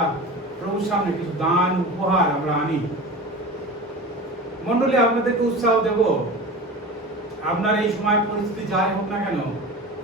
প্রভুর সামনে কিছু দান উপহার আমরা আনি। মন্ডলী, আপনাদেরকে উৎসাহ দেব, আপনার এই সময় পরিস্থিতি যাই হোক না কেন,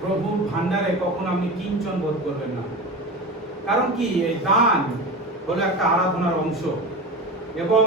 প্রভুর ভান্ডারে কখনো আপনি কিঞ্চন বোধ করবেন না। কারণ কি, এই দান হলো একটা আরাধনার অংশ, এবং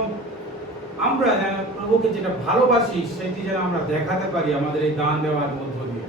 আমরা যেন প্রভুকে যেটা ভালোবাসি সেটি যেন আমরা দেখাতে পারি আমাদের এই দান দেওয়ার মধ্য দিয়ে।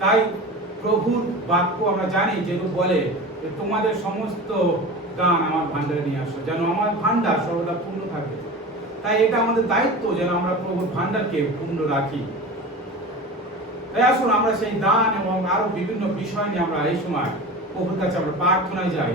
তাই প্রভুর বাক্য আমরা জানি, যেরূপ বলে যে তোমাদের সমস্ত দান আমার ভান্ডারে নিয়ে আসো, যেন আমার ভান্ডার সর্বদা পূর্ণ থাকে। তাই এটা আমাদের দায়িত্ব যেন আমরা প্রভুর ভান্ডারকে পূর্ণ রাখি। তাই আসুন আমরা সেই দান এবং আরো বিভিন্ন বিষয় নিয়ে আমরা এই সময় প্রভুর কাছে আমরা প্রার্থনায় যাই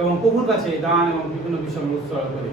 এবং প্রভুর কাছে দান এবং বিভিন্ন বিষয় উৎসর্গ করি।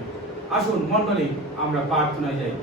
আসুন মণ্ডলী, আমরা প্রার্থনায় যাই।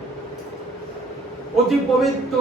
অতি পবিত্র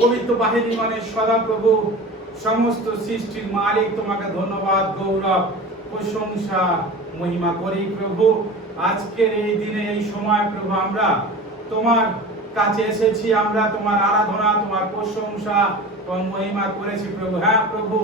পবিত্র বাহিনী মানে সদা প্রভু, সমস্ত সৃষ্টির মালিক, তোমাকে ধন্যবাদ, গৌরব, প্রশংসা, মহিমা করি প্রভু। আজকের এই দিনে এই সময় প্রভু আমরা তোমার কাছে এসেছি, আমরা তোমার আরাধনা, তোমার প্রশংসা এবং মহিমা করেছি প্রভু। হ্যাঁ প্রভু,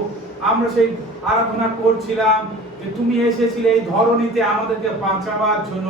আমরা সেই আরাধনা করছিলাম যে তুমি এসেছিলে এই ধরনীতে আমাদেরকে বাঁচাবার জন্য।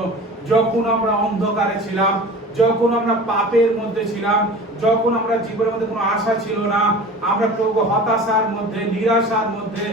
যখন আমরা অন্ধকারে ছিলাম, যখন আমরা পাপের মধ্যে ছিলাম, যখন আমরা জীবনের মধ্যে কোনো আশা ছিল না, আমরা প্রভু হতাশার মধ্যে, নিরাশার মধ্যে,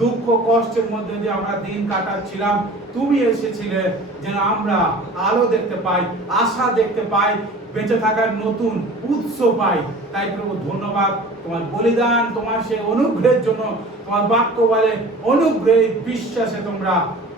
দুঃখ কষ্টের মধ্যে দিয়ে আমরা দিন কাটাচ্ছিলাম, তুমি এসেছিলে যেন আমরা আলো দেখতে পাই, আশা দেখতে পাই, বেঁচে থাকার নতুন উৎস পাই। তাই প্রভু ধন্যবাদ, তোমার বলিদান, তোমার সেই অনুগ্রহের জন্য। তোমার বাক্য বলে অনুগ্রহে বিশ্বাসে তোমরা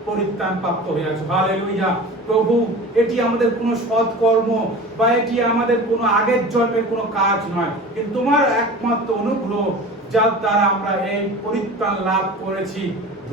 পরিত্রাণ প্রাপ্ত হয়ে আছো। হালেলুয়া। প্রভু, এটি আমাদের কোনো সৎকর্ম বা এটি আমাদের কোনো আগের জন্মের কোনো কাজ নয়, কিন্তু তোমার একমাত্র অনুগ্রহ, যার দ্বারা আমরা এই পরিত্রাণ লাভ করেছি।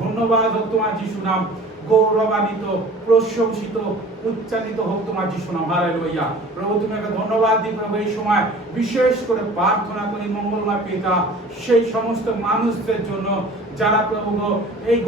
ধন্যবাদ হোক তোমার যিশু নাম, গৌরবান্বিত, প্রশংসিত, উচ্চারিত হোক তোমার যিশু নাম। হালেলুয়া। প্রভু, তোমাকে ধন্যবাদ দিই প্রভু। এই সময় বিশেষ করে প্রার্থনা করি মঙ্গলময় পিতা সেই সমস্ত মানুষদের জন্য যারা প্রভু এই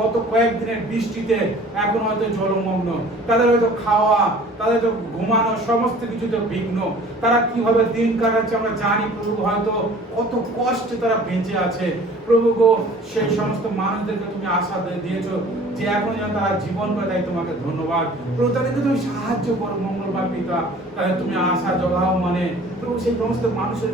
গত কয়েকদিনের বৃষ্টিতে এখন হয়তো জলমগ্ন, তাদের হয়তো খাওয়া, তাদের তো ঘুমানো, সমস্ত কিছুতে বিঘ্ন, তারা কিভাবে দিন কাটাচ্ছে আমরা জানি প্রভু, হয়তো কত কষ্টে তারা বেঁচে আছে প্রভু গো। সেই সমস্ত মানুষদেরকে তুমি আশা দিয়েছো যে এখন যেন তারা জীবন পায়। তাই তোমাকে ধন্যবাদ প্রভু, তাদেরকে তুমি সাহায্য করো মঙ্গলবার পিতা, তাহলে তুমি আশা জগাও মানে প্রভু সেই সমস্ত মানুষের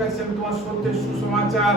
কাছে আমি তোমার সত্যের সুসমাচার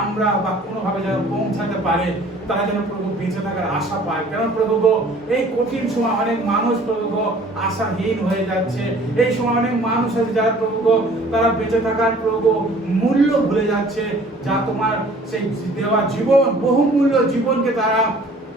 আমরা বা কোনোভাবে যেন পৌঁছাতে পারে, তারা যেন প্রভু বেঁচে থাকার আশা পায়। কারণ প্রভু গো, এই কঠিন সময় অনেক মানুষ প্রভু গো আশাহীন হয়ে যাচ্ছে। এই সময় অনেক মানুষ আছে যারা প্রভু গো তারা বেঁচে থাকার প্রভু গো মূল্য ভুলে যাচ্ছে, যা তোমার সেই দেওয়া জীবন, বহুমূল্য জীবনকে তারা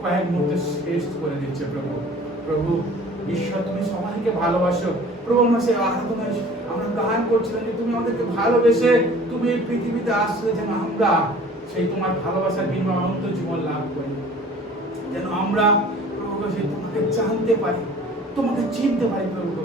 কয়েক মুহূর্তে শেষ করে দিচ্ছে প্রভু। প্রভু ঈশ্বর, তুমি সবাইকে ভালোবাসো প্রভু। আমরা সেই আরাধনায় আমরা গান করছিলাম যে তুমি আমাদেরকে ভালোবেসে তুমি এই পৃথিবীতে আসলে যেন আমরা সেই তোমার ভালোবাসার বিনিময়ে অনন্ত জীবন লাভ করি, যেন আমরা প্রভু সেই তোমাকে জানতে পারি, তোমাকে চিনতে পারি প্রভু।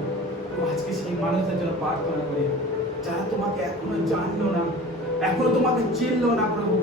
আজকে সেই মানুষদের জন্য প্রার্থনা করি যারা তোমাকে এখনো জানলো না, এখনো তোমাকে চিনলো না প্রভু,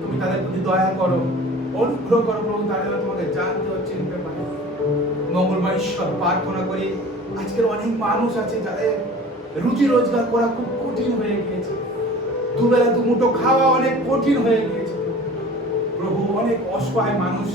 তুমি তাদের প্রতি দয়া করো, অনুগ্রহ করো প্রভু, তারা যেন তোমাকে জানতে ও চিনতে পারে। মঙ্গলবার ঈশ্বর প্রার্থনা করি আজকের অনেক মানুষ আছে যাদের রুজি রোজগার করা খুব কঠিন হয়ে গিয়েছে, দুবেলা দুমুঠো খাওয়া অনেক কঠিন হয়ে গিয়েছে প্রভু। অনেক অসহায় মানুষ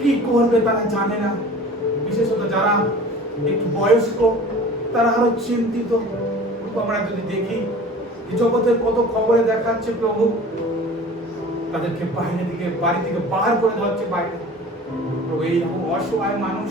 কি করবে তারা জানে না, বিশেষত যারা একটু বয়স্ক তারা আরো চিন্তিত। আমরা যদি দেখি জগতের কত খবরে দেখাচ্ছে প্রভু, তাদেরকে বাইরে দিকে বাড়ি থেকে বার করে দেওয়া হচ্ছে বাইরে প্রভু। এইরকম অসহায় মানুষ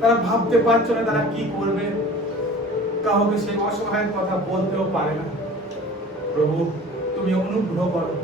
তারা ভাবতে পারছে না তারা কি করবে, কাউকে সেই অসহায়ের কথা বলতেও পারে না প্রভু। তুমি অনুগ্রহ করো,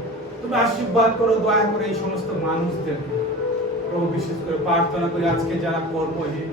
তুমি আশীর্বাদ করো, দয়া করে এই সমস্ত মানুষদের প্রভু। বিশেষ করে প্রার্থনা করি আজকে যারা কর্মহীন,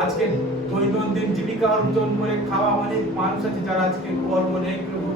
আজকে দৈনন্দিন জীবিকা অর্জন করে খাওয়া অনেক মানুষ আছে যারা আজকে কর্ম নেই প্রভু,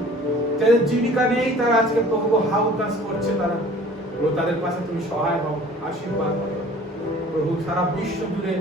যাদের জীবিকা নেই তারা আজকে প্রভু হাউকাজ করছে, তারা প্রভু তাদের পাশে তুমি সহায় হও, আশীর্বাদ করো প্রভু। সারা বিশ্ব জুড়ে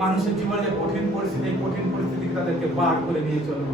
মানুষের জীবনে যে কঠিন পরিস্থিতি, এই কঠিন পরিস্থিতি তাদেরকে বার করে নিয়ে চলো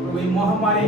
প্রভু। এই মহামারী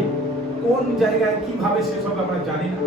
কোন জায়গায় কিভাবে শেষ হবে আমরা জানি না,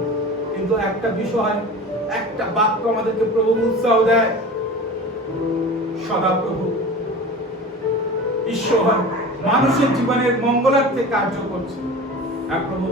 কিন্তু একটা বিষয়, একটা বাক্য আমাদেরকে প্রভু উৎসাহ দেয় সদা প্রভু ঈশ্বর মানুষের জীবনের মঙ্গলার্থে কার্য করছে। হ্যাঁ প্রভু,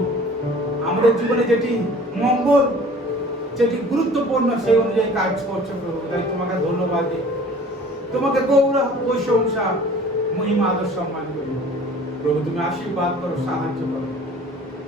আমাদের জীবনে যেটি মঙ্গল, যেটি গুরুত্বপূর্ণ সেই অনুযায়ী কাজ করছে প্রভু। তাই তোমাকে ধন্যবাদ দিই, তোমাকে গৌরব প্রশংসা মহিমা আদর সম্মান করি প্রভু। তুমি আশীর্বাদ করো, সাহায্য করো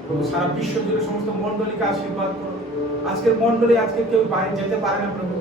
প্রভু। সারা বিশ্ব জুড়ে সমস্ত মণ্ডলীকে আশীর্বাদ করো। আজকের মণ্ডলী আজকে কেউ বাইরে যেতে পারে না প্রভু,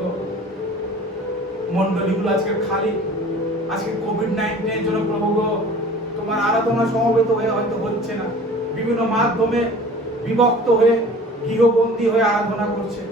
মণ্ডলীগুলো আজকে খালি। আজকে কোভিড-19 এর জন্য প্রভু তোমার আরাধনা সমবেত হয়ে হয়তো হচ্ছে না, বিভিন্ন মাধ্যমে বিভক্ত হয়ে গৃহবন্দী হয়ে আরাধনা করছে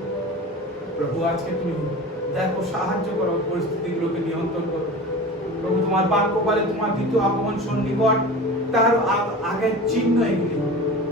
প্রভু। আজকে তুমি দেখো, সাহায্য করো, পরিস্থিতিগুলোকে নিয়ন্ত্রণ করো প্রভু। তোমার বাক্য বলে তোমার দ্বিতীয় আগমন সন্নিকট, তার আগের চিহ্ন এগুলি,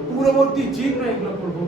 পূর্ববর্তী চিহ্ন এগুলো প্রভু।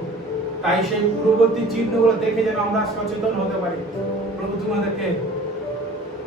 তাই সেই পূর্ববর্তী চিহ্নগুলো দেখে যেন আমরা সচেতন হতে পারি প্রভু। তোমাদেরকে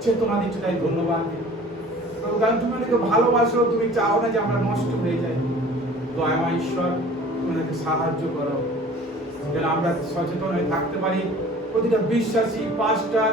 চেতনা দিচ্ছ, তাই ধন্যবাদ দিই প্রভু। কারণ তুমি আমাদেরকে ভালোবাসো, তুমি চাও না যে আমরা নষ্ট হয়ে যাই। দয়াময় ঈশ্বর, তোমাদেরকে সাহায্য করো যেন আমরা সচেতন হয়ে থাকতে পারি। প্রতিটা বিশ্বাসী, পাস্টার,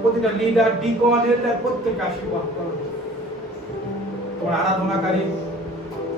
প্রতিটা লিডার, ডিকন, এল্ডার প্রত্যেককে আশীর্বাদ করো। তোমার আরাধনাকারী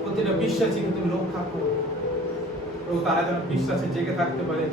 প্রতিটা বিশ্বাসীকে তুমি রক্ষা করো প্রভু। তারা যেন বিশ্বাসে জেগে থাকতে পারে,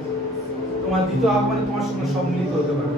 তোমার দ্বিতীয় আগমনে তোমার সঙ্গে সম্মিলিত হতে পারে।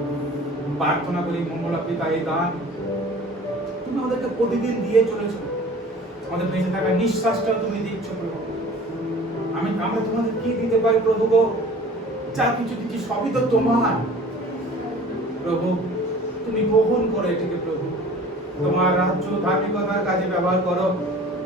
প্রার্থনা করি মঙ্গলা পিতা, এই দান তুমি আমাদেরকে প্রতিদিন দিয়ে চলেছো, আমাদের বেঁচে থাকার নিঃশ্বাসটা তুমি দিচ্ছ প্রভু। আমরা তোমাদের কি দিতে পারি প্রভু গো? যা কিছু দিচ্ছি সবই তো তোমার প্রভু। তুমি গ্রহণ করো এটিকে প্রভু, তোমার রাজ্য ধার্মিকতার কাজে ব্যবহার করো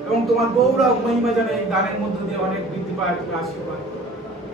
এবং তোমার গৌরব মহিমা যেন এই দানের মধ্য দিয়ে অনেক বৃদ্ধি পায়। তুমি আশীর্বাদ করো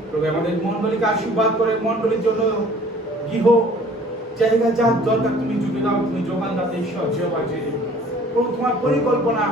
প্রভু। আমাদের মণ্ডলীকে আশীর্বাদ করে, মণ্ডলীর জন্য গৃহ জায়গা যার দরকার তুমি জুটে দাও। তুমি যোগান দাতা ঈশ্বর জিহোবা জিরে প্রভু। তোমার পরিকল্পনা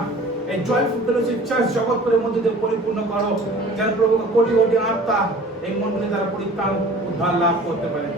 এই জয়ফুল ফেলোশিপ চার্চ জগৎপুরের মধ্যে দিয়ে পরিপূর্ণ করো, যেন প্রভু কোটি কোটি আত্মা এই মণ্ডলী দ্বারা পরিত্রাণ উদ্ধার লাভ করতে পারে।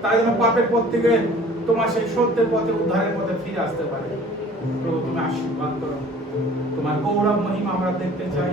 তারা যেন পাপের পথ থেকে তোমার সেই সত্যের পথে, উদ্ধারের পথে ফিরে আসতে পারে প্রভু। তুমি আশীর্বাদ করো, তোমার গৌরব মহিমা আমরা দেখতে চাই।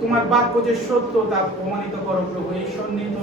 তোমার বাক্য যে সত্য তা প্রমাণিত করো প্রভু। এই সন্নিহিত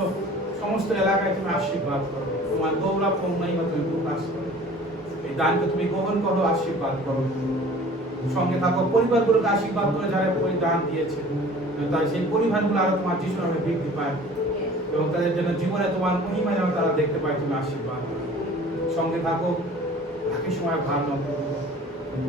সমস্ত এলাকায় তুমি আশীর্বাদ করো, তোমার গৌরব মহিমা তুমি প্রকাশ করো। এই দানকে তুমি গ্রহণ করো, আশীর্বাদ করো। সঙ্গে থাকো পরিবারগুলোকে আশীর্বাদ করে যারা দান দিয়েছে, তাই সেই পরিবারগুলো আরো তোমার যিশু নামে বৃদ্ধি পায় এবং তাদের জন্য জীবনে তোমার মহিমা যেন তারা দেখতে পায়। তুমি আশীর্বাদ করো। সঙ্গে থাকো, বাকি সময় ভার নাও প্রভু।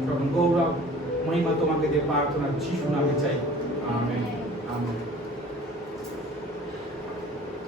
সকল গৌরব মহিমা তোমাকে দিয়ে প্রার্থনা যিশু নামে চাই, আমেন আমেন।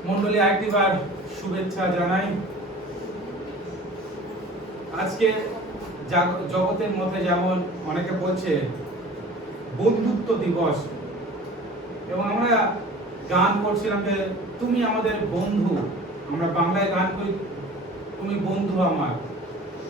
মণ্ডলী আরেকটিবার শুভেচ্ছা জানাই। আজকে জগতের মধ্যে যেমন অনেকে বলছে বন্ধুত্ব দিবস, এবং আমরা গান করছিলাম যে তুমি আমাদের বন্ধু। আমরা বাংলায় গান করি, তুমি বন্ধু আমার।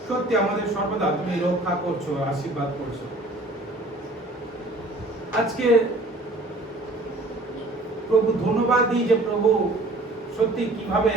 সত্যি আমাদের সর্বদা তুমি রক্ষা করছো, আশীর্বাদ করছো। আজকে প্রভু ধন্যবাদ দিই যে প্রভু সত্যি কিভাবে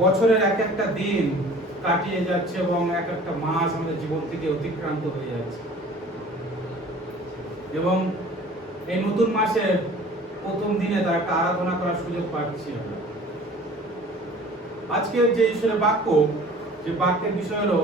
বছরের এক একটা দিন কাটিয়ে যাচ্ছে এবং এক একটা মাস আমাদের জীবন থেকে অতিক্রান্ত হয়ে যাচ্ছে, এবং এই নতুন মাসের প্রথম দিনে তার একটা আরাধনা করার সুযোগ পাচ্ছি আমরা। আজকের যে ঈশ্বরের বাক্য, যে বাক্যের বিষয় হলো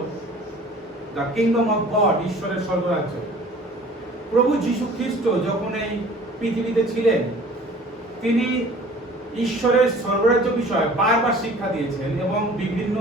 দ্য কিংডম অফ গড, ঈশ্বরের স্বর্গরাজ্য। প্রভু যীশু খ্রিস্ট যখন এই পৃথিবীতে ছিলেন, তিনি ঈশ্বরের স্বর্গরাজ্য বিষয়ে বারবার শিক্ষা দিয়েছেন এবং বিভিন্ন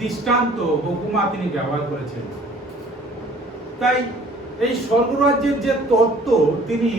দৃষ্টান্ত উপমা তিনি ব্যবহার করেছেন। তাই এই স্বর্গরাজ্যের যে তত্ত্ব তিনি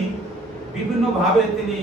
বিভিন্নভাবে তিনি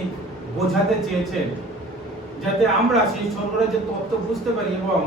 বোঝাতে চেয়েছেন, যাতে আমরা সেই স্বর্গরাজ্যের তত্ত্ব বুঝতে পারি এবং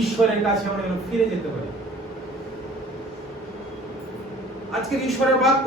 ঈশ্বরের কাছে আমরা যেন ফিরে যেতে পারি। আজকের ঈশ্বরের বাক্য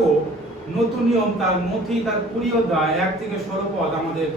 নতুন নিয়ম, তার মথি, তার 20 অধ্যায় 1 থেকে 16 পদ আমাদের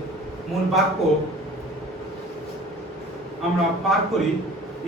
মূল বাক্য আমরা পাঠ করি।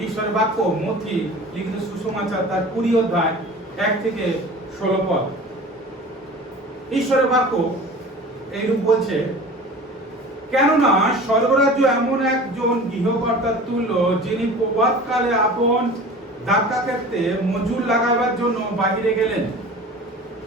ঈশ্বরের বাক্য মথি লিখিত সুসমাচার তার 20 অধ্যায় 1 থেকে 16 পদ। ঈশ্বরের বাক্য এইরূপ বলছে, কেননা স্বর্গরাজ্য এমন একজন গৃহকর্তার তুল্য, যিনি প্রভাতকালে আপন দাক্কা ক্ষেত্রে মজুর লাগাবার জন্য বাহিরে গেলেন।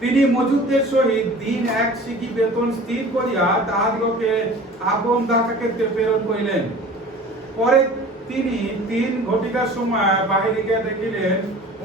তিনি মজুরদের সহিত দিন এক সিকি বেতন স্থির করিয়া তাহাদিগকে আপন দাক্কা ক্ষেত্রে প্রেরণ করিলেন। পরে তিনি 3 ঘটিকার সময় বাহিরে গিয়া দেখিলেন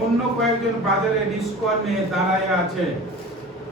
অন্য কয়েকজন বাজারে নিষ্কর্মে দাঁড়াইয়া আছে,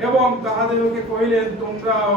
এবং তাহাদিগকে কহিলেন, তোমরাও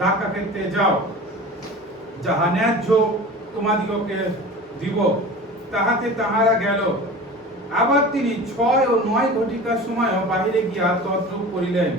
দাক্কা ক্ষেত্রে যাও, যাহা ন্যায্য তোমাদিগকে দিব। তাহাতে তাহারা গেল। আবার তিনি 6 ও 9 ঘটিকার সময় বাহিরে গিয়া তদ্রূপ করিলেন।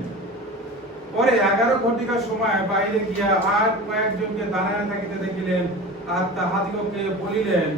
পরে 11 ঘটিকার সময় বাহিরে গিয়া আর কয়েকজনকে দাঁড়াইয়া থাকিতে দেখিলেন, আর তাহাদিগকে বলিলেন,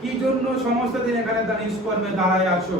কি জন্য সমস্ত দিন এখানে নিষ্কর্মে দাঁড়াইয়া আছো?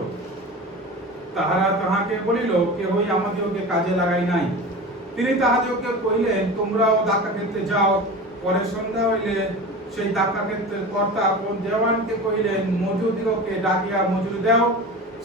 তাহারা তাহাকে বলিল, কেহই আমাদিগকে কাজে লাগাই নাই। তিনি তাহাদিগকে কহিলেন, তোমরাও দাক্কা ক্ষেত্রে যাও। পরে সন্ধ্যা হইলে সেই দাক্কা ক্ষেত্রের কর্তা কোন দেওয়ানকে কহিলেন, মজুরদিগকে ডাকিয়া মজুরি দাও,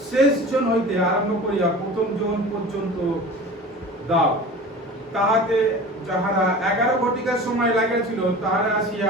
শেষ জন হইতে আরম্ভ করিয়া প্রথম জন পর্যন্ত দাও। তাহাতে যাহারা 11 ঘটিকার সময় লাগিয়াছিল, তাহারা আসিয়া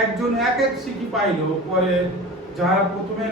একজন এক সিকি পাইল। পরে যাহারা প্রথমে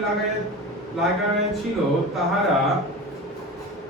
লাগাইছিল তাহারা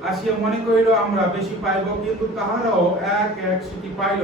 আসিয়া মনে করিল, আমরা বেশি পাইব, কিন্তু তাহারাও এক সিকি পাইল।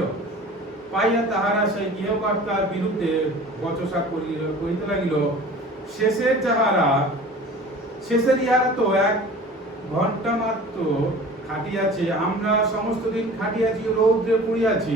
পাইয়া তাহারা সেই গৃহকর্তার বিরুদ্ধে বচসা করিতে লাগিল। শেষের ইহারা তো 1 ঘন্টা মাত্র খাটিয়াছে, আমরা সমস্ত দিন খাটিয়াছি, রৌদ্রে পুড়িয়াছি,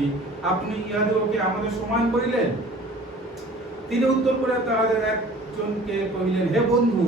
আপনি ইহাদিগকে আমাদের সমান করিলেন। তিনি উত্তর করে তাহাদের একজনকে কহিলেন, হে বন্ধু,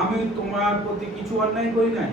আমি তোমার প্রতি কিছু অন্যায় করি নাই।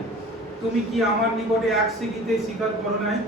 তুমি কি আমার নিকটে 1 সিকিতে স্বীকার করো নাই?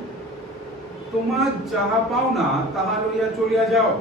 তোমার যাহা পাও না তাহা লইয়া চলিয়া যাও।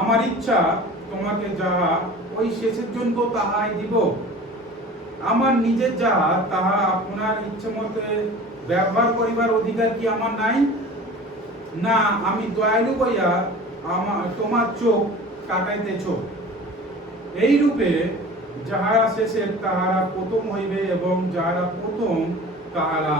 আমার ইচ্ছা, তোমাকে যাহা ওই শেষের জন্য তাহাই দিব। আমার নিজের যাহা তাহা আপনার ইচ্ছে মতে ব্যবহার করিবার অধিকার কি আমার নাই? না, আমি দয়ালু হইয়া তোমার চোখ কাটাইতেছ। এই রূপে যাহারা শেষের তাহারা প্রথম হইবে, এবং যাহারা প্রথম তাহারা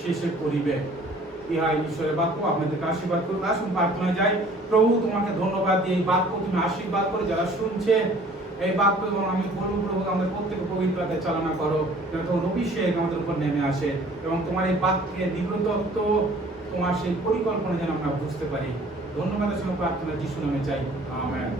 শেষে করিবে। ইহাই ঈশ্বরের বাক্য। আপনাদেরকে আশীর্বাদ করুন। আসুন প্রার্থনায় যাই। প্রভু, তোমাকে ধন্যবাদ দিই, এই বাক্য তুমি আশীর্বাদ করে যারা শুনছে এই বাক্য, এবং আমি বলবো প্রভু, আমাদের প্রত্যেক পবিত্রতাতে চালনা করো, যেন তোমার অভিষেক আমাদের উপর নেমে আসে, এবং তোমার এই বাক্যের নিগ্রতত্ব, তোমার সেই পরিকল্পনা যেন আমরা বুঝতে পারি। ধন্যবাদের সঙ্গে প্রার্থনা যিশু নামে চাই, আমেন।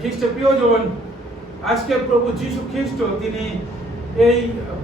খ্রিস্টের প্রিয়জন, আজকে প্রভু যীশু খ্রিস্ট তিনি এই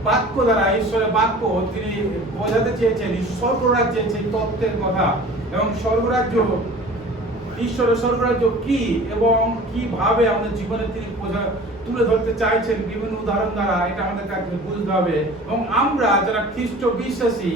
বাক্য দ্বারা, ঈশ্বরের বাক্য, তিনি বোঝাতে চেয়েছেন স্বর্গরাজ্যের যে তত্ত্বের কথা, এবং স্বর্গরাজ্য, ঈশ্বরের স্বর্গরাজ্য কি এবং কিভাবে আমাদের জীবনে তিনি তুলে ধরতে চাইছেন বিভিন্ন উদাহরণ দ্বারা, এটা আমাদের কাছে বুঝতে হবে। এবং আমরা যারা খ্রিস্ট বিশ্বাসী,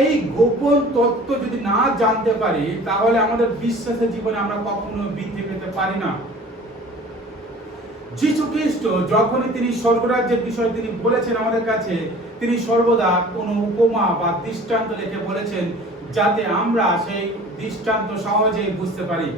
এই গোপন তত্ত্ব যদি না জানতে পারি, তাহলে আমাদের বিশ্বাসের জীবনে আমরা কখনো বৃদ্ধি পেতে পারি না। যীশু খ্রিস্ট যখনই তিনি স্বর্গরাজ্যের বিষয়ে তিনি বলেছেন আমাদের কাছে, তিনি সর্বদা কোনো উপমা বা দৃষ্টান্ত রেখে বলেছেন, যাতে আমরা সেই দৃষ্টান্ত সহজেই বুঝতে পারি।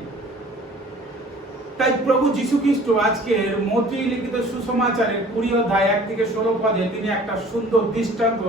তাই প্রভু যীশু খ্রিস্ট আজকের মথি লিখিত সুসমাচারের 20 অধ্যায় 1 থেকে 16 পদে তিনি একটা সুন্দর দৃষ্টান্ত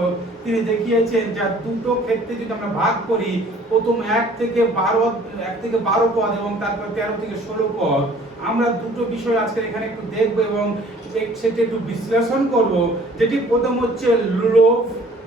তিনি দেখিয়েছেন, যা দুটো ক্ষেত্রে যদি আমরা ভাগ করি, প্রথম 1 থেকে 12 পদ এবং তারপর 13 থেকে 16 পদ, আমরা দুটো বিষয় আজকে এখানে একটু দেখব এবং সেটা একটু বিশ্লেষণ করব। যেটি প্রথম হচ্ছে লোভ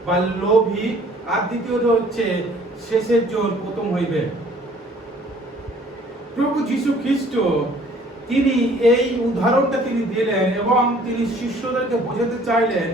বা লোভী, আর দ্বিতীয়ত হচ্ছে শেষের জন প্রথম হইবে। প্রভু যীশু খ্রিস্ট তিনি এই উদাহরণটা তিনি দিলেন, এবং তিনি শিষ্যদেরকে বোঝাতে চাইলেন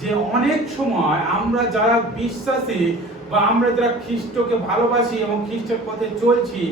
যে অনেক সময় আমরা যারা বিশ্বাসী বা আমরা যারা খ্রিস্টকে ভালোবাসি এবং খ্রিস্টের পথে চলছি,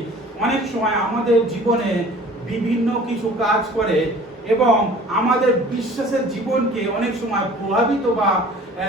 অনেক সময় আমাদের জীবনে বিভিন্ন কিছু কাজ করে এবং আমাদের বিশ্বাসের জীবনকে অনেক সময় প্রভাবিত বা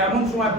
এমন সময়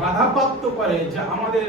বাধাপ্রাপ্ত করে, যা আমাদের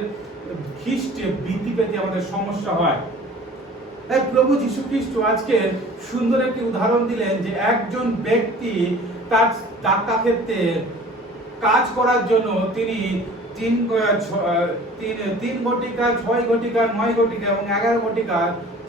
খ্রিস্টে বৃদ্ধি পেতে আমাদের সমস্যা হয়। তাই প্রভু যীশু খ্রিস্ট আজকে সুন্দর একটি উদাহরণ দিলেন যে একজন ব্যক্তি তার দাক্কা ক্ষেত্রে কাজ করার জন্য তিনি 3 ঘটিকা, 6 ঘটিকা, 9 ঘটিকা এবং 11 ঘটিকা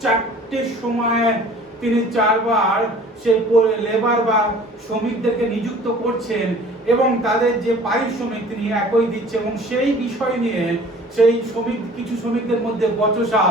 4টে সময় তিনি 4 বার সেই লেবার বা শ্রমিকদেরকে নিযুক্ত করছেন এবং তাদের যে পারিশ্রমিক তিনি একই দিচ্ছে, এবং সেই বিষয় নিয়ে সেই কিছু শ্রমিকদের মধ্যে বচসা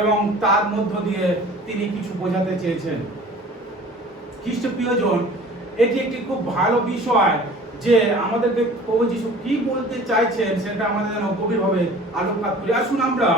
এবং তার মধ্য দিয়ে তিনি কিছু বোঝাতে চেয়েছেন। খ্রিস্ট প্রিয়জন, এটি একটি খুব ভালো বিষয় যে আমাদেরকে প্রভু যিশু কি বলতে চাইছেন সেটা আমাদের যেন গভীরভাবে আলোকপাত করি। আসুন আমরা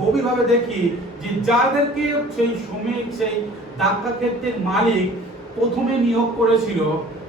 গভীরভাবে দেখি যে যাদেরকে সেই শ্রমিক, সেই দাক্কা ক্ষেত্রের মালিক প্রথমে নিয়োগ করেছিল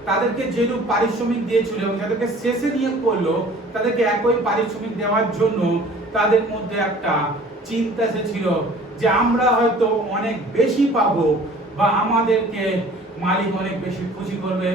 তাদেরকে যেরূপ পারিশ্রমিক দিয়েছিল এবং যাদেরকে শেষে নিয়োগ করলো তাদেরকে একই পারিশ্রমিক দেওয়ার জন্য তাদের মধ্যে একটা চিন্তা এসেছিল যে আমরা হয়তো অনেক বেশি পাবো বা আমাদেরকে মালিক অনেক বেশি খুশি করবে,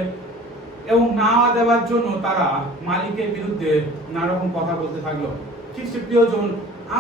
এবং না দেওয়ার জন্য তারা মালিকের বিরুদ্ধে নানা রকম কথা বলতে থাকলো। খ্রিস্ট প্রিয়জন,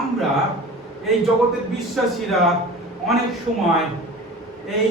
আমরা এই জগতের বিশ্বাসীরা অনেক সময় এই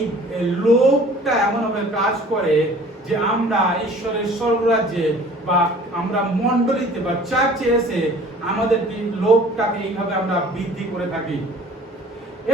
লোভটা এমনভাবে কাজ করে যে আমরা ঈশ্বরের স্বর্গরাজ্যে বা আমরা মণ্ডলীতে বা চার্চে এসে আমাদের লোভটাকে এইভাবে আমরা বৃদ্ধি করে থাকি,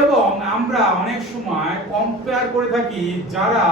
এবং আমরা অনেক সময় কম্পেয়ার করে থাকি যারা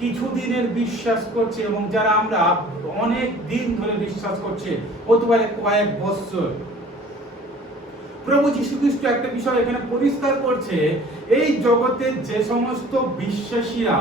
কিছু দিনের বিশ্বাস করছে এবং যারা আমরা অনেক দিন ধরে বিশ্বাস করছে, হতে পারে কয়েক বছর। প্রভু যীশু খ্রিস্ট একটা বিষয় এখানে পরিষ্কার করছে, এই জগতের যে সমস্ত বিশ্বাসীরা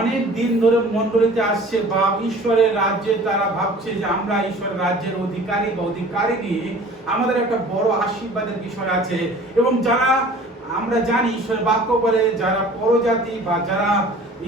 অনেক দিন ধরে মণ্ডলীতে আসছে বা ঈশ্বরের রাজ্যে তারা ভাবছে যে আমরা ঈশ্বরের রাজ্যের অধিকারী বা অধিকারিণী, আমাদের একটা বড় আশীর্বাদের বিষয় আছে, এবং যারা আমরা জানি ঈশ্বরের বাক্য বলে যারা পরজাতি বা যারা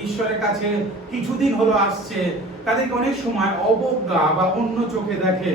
ঈশ্বরের কাছে কিছুদিন হলো আসছে তাদেরকে অনেক সময় অবজ্ঞা বা অন্য চোখে দেখে।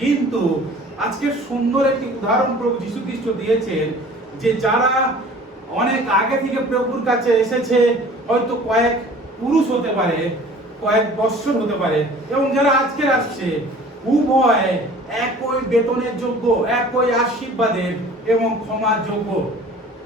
কিন্তু আজকে সুন্দর একটি উদাহরণ প্রভু যীশু খ্রিস্ট দিয়েছেন যে যারা অনেক আগে থেকে প্রভুর কাছে এসেছে, হয়তো কয়েক পুরুষ হতে পারে, কয়েক বৎসর হতে পারে, এবং যারা আজকে আসছে উভয় একই বেতনের যোগ্য, একই আশীর্বাদের এবং ক্ষমার যোগ্য।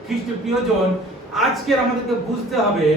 খ্রিস্ট প্রিয়জন, আজকের আমাদেরকে বুঝতে হবে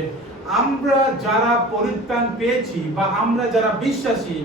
আমরা যারা পরিত্রাণ পেয়েছি বা আমরা যারা বিশ্বাসী,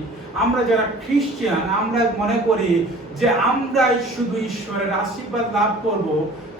আমরা যারা খ্রিস্টান, আমরা মনে করি যে আমরাই শুধু ঈশ্বরের আশীর্বাদ লাভ করব,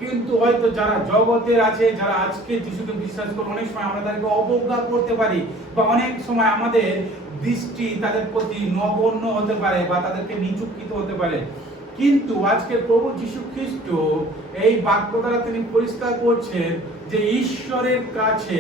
কিন্তু হয়তো যারা জগতের আছে, যারা আজকে যিশুকে বিশ্বাস করে, অনেক সময় আমরা তাদেরকে অবজ্ঞা করতে পারি বা অনেক সময় আমাদের দৃষ্টি তাদের প্রতি নগণ্য হতে পারে বা তাদেরকে নিচুকৃত হতে পারে। কিন্তু আজকে প্রভু যীশু খ্রিস্ট এই বাক্য দ্বারা তিনি পরিষ্কার করছেন যে ঈশ্বরের কাছে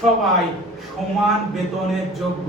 সবাই সমান বেতনের যোগ্য।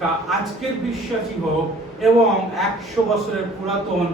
তা আজকের বিশ্বাসী হোক এবং 100 বছরের পুরাতন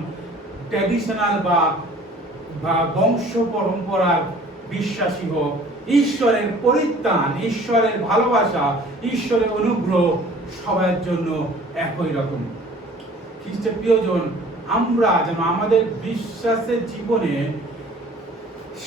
ট্র্যাডিশনাল বা বংশ পরম্পরার বিশ্বাসী হোক, ঈশ্বরের পরিত্রাণ, ঈশ্বরের ভালোবাসা, ঈশ্বরের অনুগ্রহ সবার জন্য একই রকম। খ্রিস্টের প্রিয়জন, আমরা যেন আমাদের বিশ্বাসের জীবনে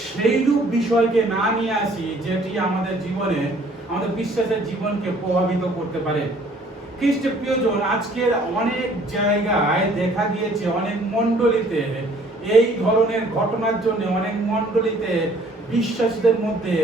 সেইরূপ বিষয়কে না নিয়ে আসি যেটি আমাদের জীবনে, আমাদের বিশ্বাসের জীবনকে প্রভাবিত করতে পারে। খ্রিস্টের প্রিয়জন, আজকের অনেক জায়গায় দেখা গিয়েছে অনেক মণ্ডলীতে এই ধরনের ঘটনার জন্য অনেক মণ্ডলীতে বিশ্বাসীদের মধ্যে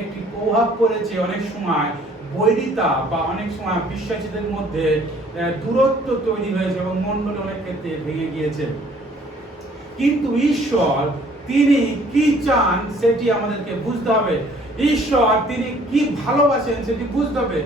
একটি প্রভাব পড়েছে। অনেক সময় বৈরিতা বা অনেক সময় বিশ্বাসীদের মধ্যে দূরত্ব তৈরি হয়েছে এবং মণ্ডলী অনেক ক্ষেত্রে ভেঙে গিয়েছে। কিন্তু ঈশ্বর তিনি কি চান সেটি আমাদেরকে বুঝতে হবে। ঈশ্বর তিনি কি ভালোবাসেন সেটি বুঝতে হবে।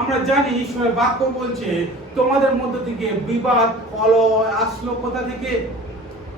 আমরা জানি ঈশ্বরের বাক্য বলছে তোমাদের মধ্য থেকে বিবাদ কলহ আসলো কোথা থেকে?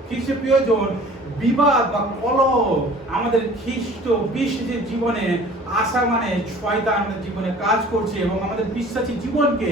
খ্রিস্টের প্রিয়জন, বিবাদ বা কলহ আমাদের খ্রিস্ট বিশ্বাসীর জীবনে আসা মানে শয়তান আমাদের জীবনে কাজ করছে এবং আমাদের বিশ্বাসী জীবনকে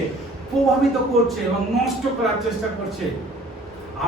প্রভাবিত করছে এবং নষ্ট করার চেষ্টা করছে।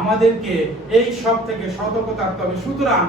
আমাদেরকে এই সব থেকে সতর্ক থাকতে হবে। সুতরাং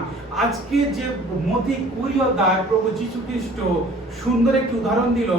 আজকে যে মতি 20 অধ্যায় প্রভু যীশু খ্রিস্ট সুন্দর একটি উদাহরণ দিল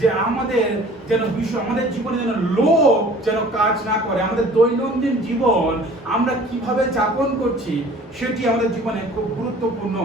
যে আমাদের যেন আমাদের জীবনে যেন লোভ যেন কাজ না করে, আমাদের দৈনন্দিন জীবন আমরা কিভাবে যাপন করছি সেটি আমাদের জীবনে খুব গুরুত্বপূর্ণ।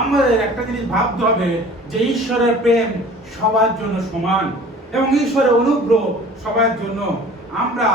আমাদের একটা জিনিস ভাবতে হবে যে ঈশ্বরের প্রেম সবার জন্য সমান এবং ঈশ্বরের অনুগ্রহ সবার জন্য। আমরা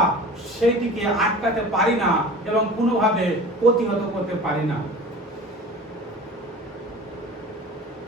সেইটিকে আটকাতে পারি না এবং কোনোভাবে প্রতিহত করতে পারি না।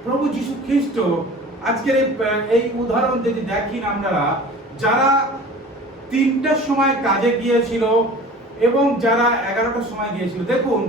প্রভু যীশু খ্রিস্ট আজকের এই উদাহরণ যদি দেখি আমরা, যারা 3টার সময় কাজে গিয়েছিল এবং যারা 11টার সময় গিয়েছিল, দেখুন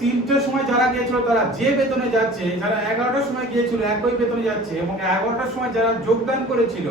3টের সময় যারা গিয়েছিল তারা যে বেতনে যাচ্ছে, যারা 11টার সময় গিয়েছিল একই বেতনে যাচ্ছে, এবং 11টার সময় যারা যোগদান করেছিল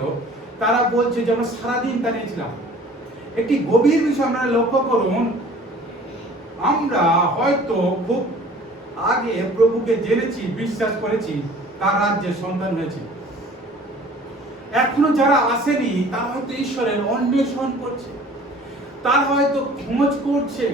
তারা বলছে যে আমরা সারাদিন দাঁড়িয়েছিলাম। একটি গভীর বিষয় আপনারা লক্ষ্য করুন, আমরা হয়তো খুব আগে প্রভুকে জেনেছি, বিশ্বাস করেছি, তার রাজ্যের সন্তান হয়েছি। এখনো যারা আসেনি তারা হয়তো ঈশ্বরের অন্বেষণ করছে, তার হয়তো খোঁজ করছে।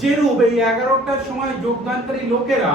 যেরূপ এই 11টার সময় যোগদানকারী লোকেরা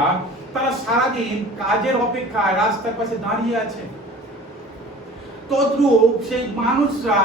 তারা সারাদিন কাজের অপেক্ষায় রাস্তার পাশে দাঁড়িয়ে আছে, তদ্রূপ সেই মানুষরা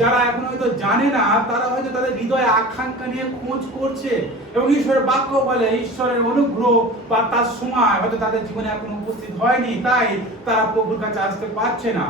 যারা এখন হয়তো জানে না তারা হয়তো তাদের হৃদয়ে আকাঙ্ক্ষা নিয়ে খোঁজ করছে, এবং ঈশ্বরের বাক্য বলে ঈশ্বরের অনুগ্রহ বা তার সময় হয়তো তাদের জীবনে এখন উপস্থিত হয়নি, তাই তারা প্রভুর কাছে আসতে পারছে না।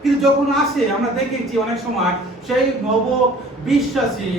কিন্তু যখন আসে আমরা দেখেছি অনেক সময় সেই নব বিশ্বাসী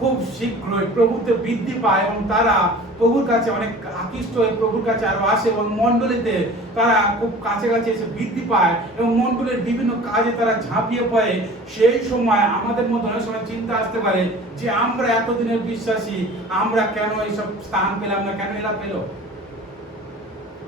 খুব শীঘ্রই প্রভুতে বৃদ্ধি পায় এবং তারা প্রভুর কাছে অনেক আকৃষ্ট হয়ে প্রভুর কাছে আরো আসে, এবং মণ্ডলীতে তারা খুব কাছাকাছি এসে বৃদ্ধি পায় এবং মণ্ডলীর বিভিন্ন কাজে তারা ঝাঁপিয়ে পড়ে। সেই সময় আমাদের মধ্যে অনেক সময় চিন্তা আসতে পারে যে আমরা এতদিনের বিশ্বাসী, আমরা কেন এইসব স্থান পেলাম না, কেন এরা পেল?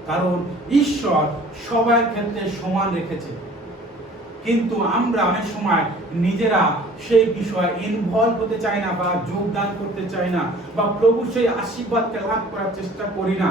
কারণ ঈশ্বর সবার ক্ষেত্রে সমান রেখেছে, কিন্তু আমরা অনেক সময় নিজেরা সেই বিষয়ে ইনভলভ হতে চাই না বা যোগদান করতে চাই না, বা প্রভুর সেই আশীর্বাদকে লাভ করার চেষ্টা করি না।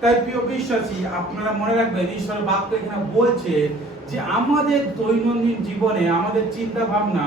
তাই প্রিয় বিশ্বাসী, আপনারা মনে রাখবেন ঈশ্বরের বাক্য এখানে বলছে যে আমাদের দৈনন্দিন জীবনে আমাদের চিন্তা ভাবনা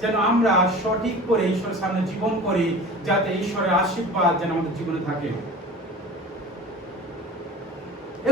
যেন আমরা সঠিক করে ঈশ্বরের সামনে জীবন করি, যাতে ঈশ্বরের আশীর্বাদ যেন আমাদের জীবনে থাকে।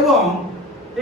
এবং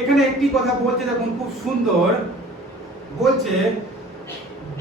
এখানে একটি কথা বলতে দেখুন, খুব সুন্দর বলছে,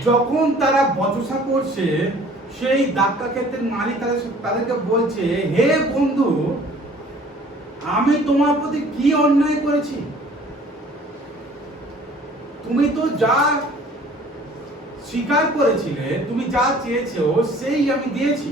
যখন তারা বচসা করছে সেই দাক্কা ক্ষেত্রের মালিক তাদেরকে বলছে, হে বন্ধু, আমি তোমার প্রতি কি অন্যায় করেছি? তুমি তো যা স্বীকার করেছিলে, তুমি যা চেয়েছো সেই আমি দিয়েছি।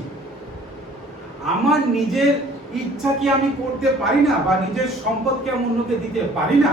আমার নিজের ইচ্ছা কি আমি করতে পারি না, বা নিজের সম্পদকে আমি অন্যকে দিতে পারি না?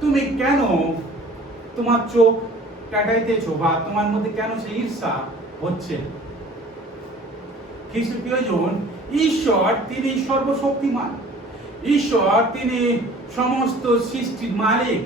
তুমি কেন তোমার চোখ কাটাইতেছো, বা তোমার মধ্যে কেন সেই ঈর্ষা হচ্ছে? খ্রিস্ট প্রিয়জন, ঈশ্বর তিনি সর্বশক্তিমান, ঈশ্বর তিনি সমস্ত সৃষ্টির মালিক।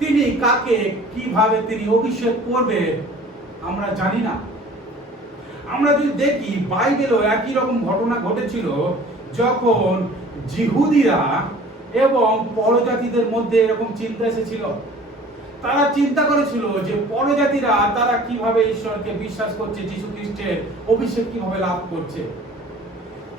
তিনি কাকে কিভাবে তিনি অভিষেক করবে আমরা জানি না। আমরা যদি দেখি বাইবেলও একই রকম ঘটনা ঘটেছিল, যখন জিহুদিরা এবং পরজাতিদের মধ্যে এরকম চিন্তা এসেছিল। তারা চিন্তা করেছিল যে পরজাতিরা তারা কিভাবে ঈশ্বরকে বিশ্বাস করছে, যীশু খ্রিস্টের অভিষেক কিভাবে লাভ করছে।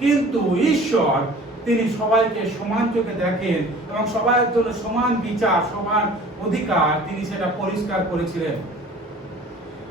কিন্তু ঈশ্বর তিনি সবাইকে সমান চোখে দেখেন এবং সবার জন্য সমান বিচার, সমান অধিকার তিনি সেটা পরিষ্কার করেছিলেন।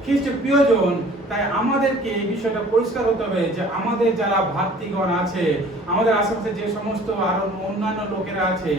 খ্রিস্টের প্রিয়জন, তাই আমাদেরকে এই বিষয়টা পরিষ্কার হতে হবে যে আমাদের যারা ভাতৃগণ আছে, আমাদের আশেপাশে যে সমস্ত আরো অন্যান্য লোকেরা আছে,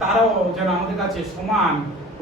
তারাও যেন আমাদের কাছে সমান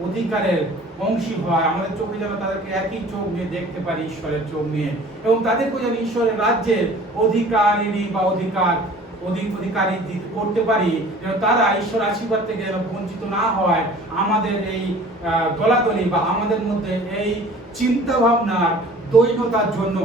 অধিকারের অংশী হয়। আমাদের চোখে যেন তাদেরকে একই চোখ নিয়ে দেখতে পারি, ঈশ্বরের চোখ নিয়ে, এবং তাদেরকে যেন ঈশ্বরের রাজ্যের অধিকারিণী বা অধিকারী করতে পারি, যেন তারা ঈশ্বর আশীর্বাদ থেকে যেন বঞ্চিত না হয়। আমাদের এই দলাদলি বা আমাদের মধ্যে এই চিন্তা ভাবনার দৈন্যতার জন্য।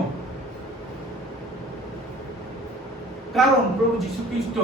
কারণ প্রভু যীশু খ্রিস্ট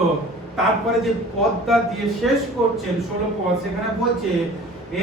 তারপরে যে পদটা দিয়ে শেষ করছেন 16 পদ, সেখানে বলছে,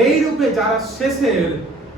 এই রূপে যারা শেষের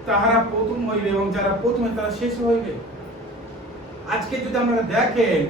তাহারা প্রথম হইবে, এবং যারা প্রথমে তারা শেষ হইবে। আজকে যদি আমরা দেখেন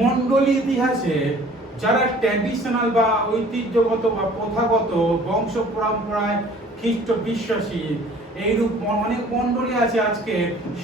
মণ্ডলী ইতিহাসে যারা ট্র্যাডিশনাল বা ঐতিহ্যগত বা প্রথাগত বংশ পরম্পরায় খ্রিস্ট বিশ্বাসী, এইরূপ অনেক মণ্ডলী আছে আজকে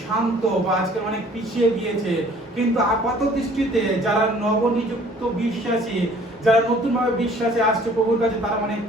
শান্ত বা আজকে অনেক পিছিয়ে গিয়েছে। কিন্তু আপাত দৃষ্টিতে যারা নবনিযুক্ত বিশ্বাসী, যারা নতুন ভাবে বিশ্বাসে আসছে প্রভুর কাছে, তারা অনেক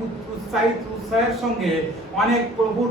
উৎসাহের সঙ্গে অনেক প্রভুর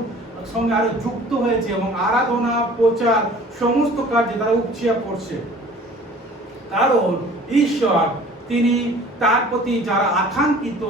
সঙ্গে আরো যুক্ত হয়েছে এবং আরাধনা, প্রচার, সমস্ত কাজে তারা উপচিয়া পড়ছে। কারণ ঈশ্বর তিনি তার প্রতি যারা আকাঙ্ক্ষিত,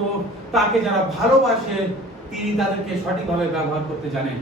তাকে যারা ভালোবাসে, তিনি তাদেরকে সঠিকভাবে ব্যবহার করতে জানেন।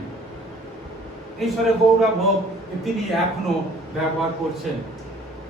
ঈশ্বরের গৌরব হোক, তিনি এখনো ব্যবহার করছেন।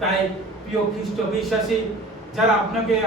তাই প্রিয় খ্রিস্ট বিশ্বাসী যারা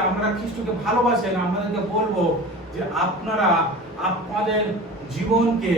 আমরা খ্রিস্টকে ভালোবাসেন, আমাদেরকে বলবো যে আপনারা আপনাদের জীবনকে,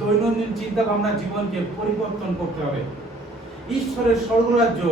দৈনন্দিন চিন্তা ভাবনা জীবনকে পরিবর্তন করতে হবে। ঈশ্বরের স্বর্গরাজ্য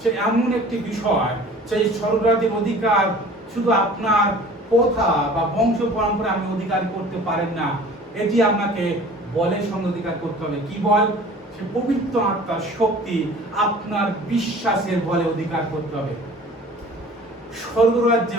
সে এমন একটি বিষয় সেই স্বর্গরাজ্যের অধিকার শুধু আপনার প্রথা বা বংশ পরম্পরা আপনি অধিকার করতে পারেন না, এটি আপনাকে বলের সঙ্গে অধিকার করতে হবে। কি বল? সে পবিত্র আত্মার শক্তি আপনার বিশ্বাসের বলে অধিকার করতে হবে। স্বর্গরাজ্য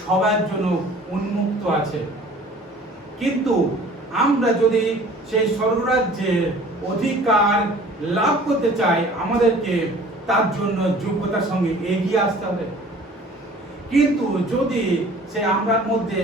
সবার জন্য উন্মুক্ত আছে, কিন্তু আমরা যদি সেই স্বর্গরাজ্যের অধিকার লাভ করতে চাই, আমাদেরকে তার জন্য যোগ্যতার সঙ্গে এগিয়ে আসতে হবে। কিন্তু যদি সে আমরার মধ্যে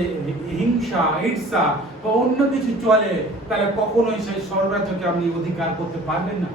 হিংসা, ঈর্ষা বা অন্য কিছু চলে, তাহলে কখনোই সেই স্বর্গরাজ্যকে আপনি অধিকার করতে পারবেন না।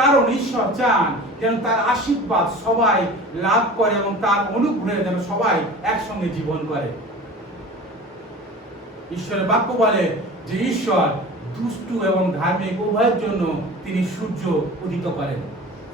কারণ ঈশ্বর চান যেন তার আশীর্বাদ সবাই লাভ করে এবং তার অনুগ্রহে যেন সবাই একসঙ্গে জীবন করে। ঈশ্বরের বাক্য বলে যে ঈশ্বর দুষ্টু এবং ধার্মিক উভয়ের জন্য তিনি সূর্য উদিত করেন।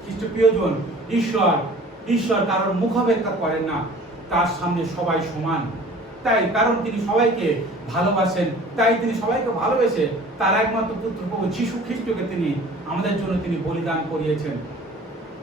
খ্রিস্ট প্রিয়জন, ঈশ্বর কারোর মুখাপেক্ষা করেন না, তার সামনে সবাই সমান। তাই কারণ তিনি সবাইকে ভালোবাসেন, তাই তিনি সবাইকে ভালোবেসে তার একমাত্র পুত্র প্রভু যীশু খ্রিস্টকে তিনি আমাদের জন্য তিনি বলিদান করিয়েছেন,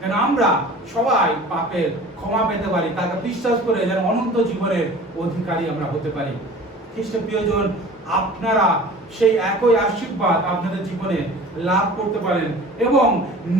যেন আমরা সবাই পাপের ক্ষমা পেতে পারি, তাকে বিশ্বাস করে যেন অনন্ত জীবনের অধিকারী আমরা হতে পারি। খ্রিস্ট প্রিয়জন, আপনারা সেই একই আশীর্বাদ আপনাদের জীবনে লাভ করতে পারেন এবং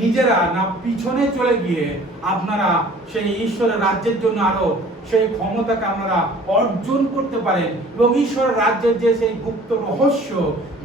নিজেরা না পিছনে চলে গিয়ে আপনারা সেই ঈশ্বরের রাজ্যের জন্য আরো সেই ক্ষমতাকে আপনারা অর্জন করতে পারেন এবং ঈশ্বরের রাজ্যের যে সেই গুপ্ত রহস্য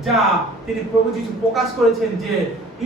যা তিনি প্রভু যীশু প্রকাশ করেছেন, যে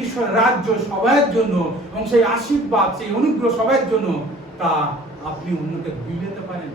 ঈশ্বরের রাজ্য সবার জন্য এবং সেই আশীর্বাদ, সেই অনুগ্রহ সবার জন্য, তা আপনি অন্যকে দিতে পারেন।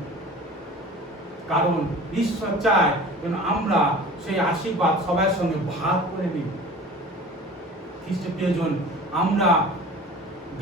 কারণ ঈশ্বর চায় যেন আমরা সেই আশীর্বাদ সবার সঙ্গে ভাগ করে নিই। খ্রিস্ট প্রিয়জন, আমরা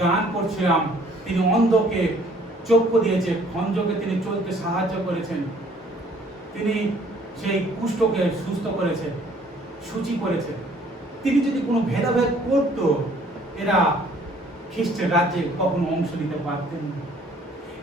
গান করছিলাম, তিনি অন্ধকে চক্ষু দিয়েছে, খঞ্জকে তিনি চলতে সাহায্য করেছেন, তিনি সেই কুষ্ঠকে সুস্থ করেছেন, সূচি করেছেন। তিনি যদি কোনো ভেদাভেদ করতো, এরা খ্রিস্টের রাজ্যে কখনো অংশ নিতে পারতেন না,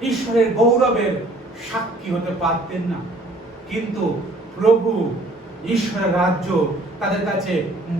ঈশ্বরের গৌরবের সাক্ষী হতে পারতেন না। কিন্তু প্রভু ঈশ্বরের রাজ্য তাদের কাছে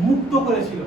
মুক্ত করেছিল,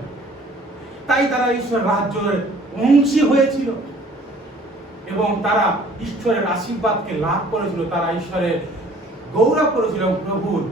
তাই তারা ঈশ্বরের রাজ্যের অংশী হয়েছিল এবং তারা ঈশ্বরের আশীর্বাদকে লাভ করেছিল, তারা ঈশ্বরের গৌরব করেছিল, প্রভুর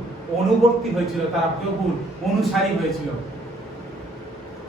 অনুবর্তী হয়েছিল, তারা প্রভুর অনুসারী হয়েছিল।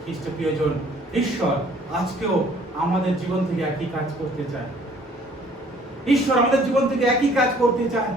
খ্রিস্ট প্রিয়জন, ঈশ্বর আজকেও আমাদের জীবন থেকে একই কাজ করতে চায়। ঈশ্বর আমাদের জীবন থেকে একই কাজ করতে চায়।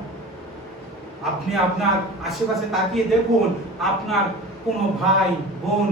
আপনি আপনার আশেপাশে তাকিয়ে দেখুন, আপনার কোনো ভাই বোন,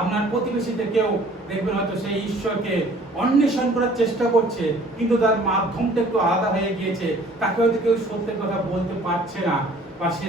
আপনার প্রতিবেশীতে কেউ দেখবেন হয়তো সেই ঈশ্বরকে অন্বেষণ করার চেষ্টা করছে, কিন্তু তার মাধ্যমটা একটু আলাদা হয়ে গিয়েছে, তাকে হয়তো কেউ সত্যের কথা বলতে পারছে না, বা সে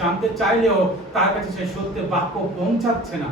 জানতে চাইলেও তার কাছে সেই সত্যের বাক্য পৌঁছাচ্ছে না।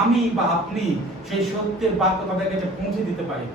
আমি বা আপনি সেই সত্যের বাক্য তাদের কাছে পৌঁছে দিতে পারি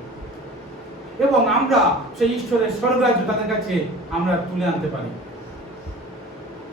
এবং আমরা সেই ঈশ্বরের স্বর্গরাজ্য তাদের কাছে আমরা তুলে আনতে পারি।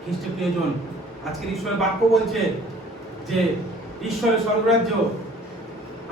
খ্রিস্ট প্রিয়জন, আজকের ঈশ্বরের বাক্য বলছে যে ঈশ্বরের স্বর্গরাজ্য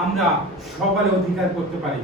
আমরা সকলে অধিকার করতে পারি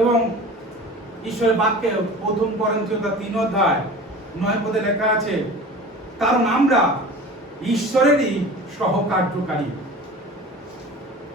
এবং ঈশ্বরের বাক্যে 1 করিন্থীয় 3:9 লেখা আছে, কারণ আমরা ঈশ্বরেরই সহকার্যকারী,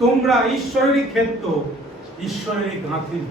তোমরা ঈশ্বরেরই ক্ষেত্র, ঈশ্বরেরই গাঁথনি।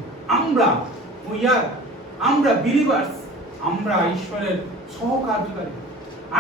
আমরা বিলিভার্স, আমরা ঈশ্বরের সহকার্যকারী,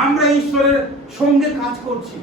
আমরা ঈশ্বরের সঙ্গে কাজ করছি।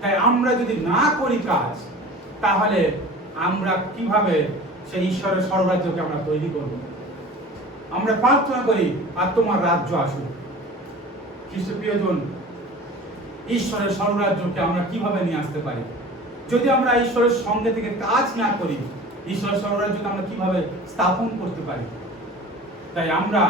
তাই আমরা যদি না করি কাজ, তাহলে আমরা কিভাবে সেই ঈশ্বরের স্বর্গরাজ্যকে আমরা তৈরি করব? আমরা প্রার্থনা করি, আর তোমার রাজ্য আসুক। খ্রিস্ট প্রিয়জন, ঈশ্বরের স্বর্গরাজ্যকে আমরা কিভাবে নিয়ে আসতে পারি? যদি আমরা ঈশ্বরের সঙ্গে থেকে কাজ না করি, ঈশ্বরের স্বর্গরাজ্যকে আমরা কিভাবে স্থাপন করতে পারি? তাই আমরা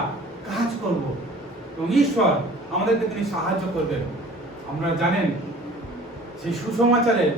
কাজ করব এবং ঈশ্বর আমাদেরকে তিনি সাহায্য করবেন। আমরা জানেন সেই সুসমাচারের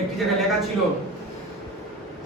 একটি জায়গায় লেখা ছিল,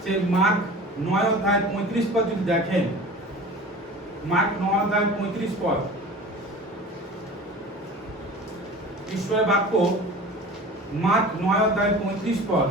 সে মার্ক 9:35 যদি দেখেন, মার্ক 9:35, ঈশ্বরের বাক্য মার্ক 9:35,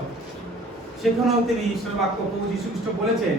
সেখানেও তিনি ঈশ্বরের বাক্য প্রভু যীশু খ্রিস্ট বলেছেন,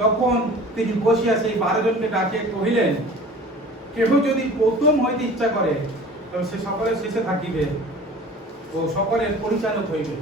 তখন তিনি বসিয়া সেই 12 জনকে ডাকিয়া কহিলেন, কেহ যদি প্রথম হইতে ইচ্ছা করে, তবে সে সকলের শেষে থাকিবে ও সকলের পরিচালক হইবে।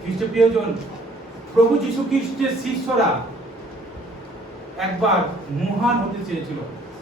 খ্রিস্ট প্রিয়জন, প্রভু যীশু খ্রিস্টের শিষ্যরা একবার মহান হতে চেয়েছিল।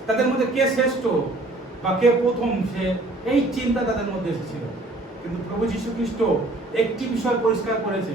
তাদের মধ্যে কে শ্রেষ্ঠ বা কে প্রথম, সে এই চিন্তা তাদের মধ্যে এসেছিল। কিন্তু প্রভু যীশু খ্রিস্ট একটি বিষয় পরিষ্কার করেছে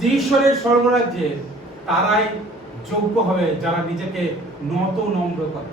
যে ঈশ্বরের স্বর্গরাজ্যে তারাই যোগ্য হবে যারা নিজেকে নত নম্র করে,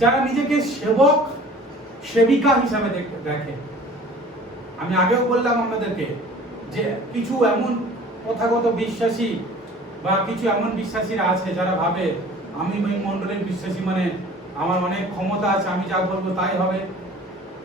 যারা নিজেকে সেবক সেবিকা হিসাবে দেখে। আমি আগেও বললাম আমাদেরকে যে কিছু এমন প্রথাগত বিশ্বাসী বা কিছু এমন বিশ্বাসীরা আছে যারা ভাবে আমি ওই মণ্ডলের বিশ্বাসী মানে আমার অনেক ক্ষমতা আছে, আমি যা বলবো তাই হবে,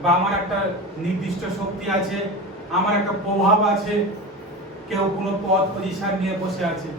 বা আমার একটা নির্দিষ্ট শক্তি আছে, আমার একটা প্রভাব আছে। কেউ কোনো পদ পজিশন নিয়ে বসে আছে,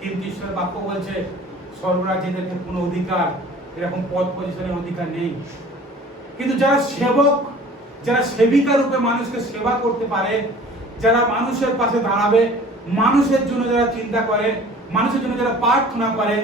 কিন্তু ঈশ্বরের বাক্য বলছে স্বর্গরাজ্যে কোনো অধিকার, এরকম পদ পজিশনের অধিকার নেই। কিন্তু যারা সেবক, যারা সেবিকা রূপে মানুষকে সেবা করতে পারে, যারা মানুষের পাশে দাঁড়াবে, মানুষের জন্য যারা চিন্তা করে, মানুষের জন্য যারা প্রার্থনা করে,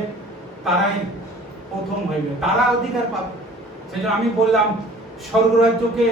তারাই প্রথম হইবে, তারা অধিকার পাবে। সেজন্য আমি বললাম স্বর্গরাজ্যকে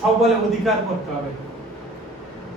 সবলে অধিকার করতে হবে।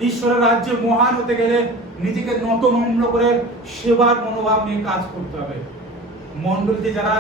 ঈশ্বরের রাজ্যে মহান হতে গেলে নিজেকে নত নম্র করে সেবার মনোভাব নিয়ে কাজ করতে হবে। মণ্ডলীতে যারা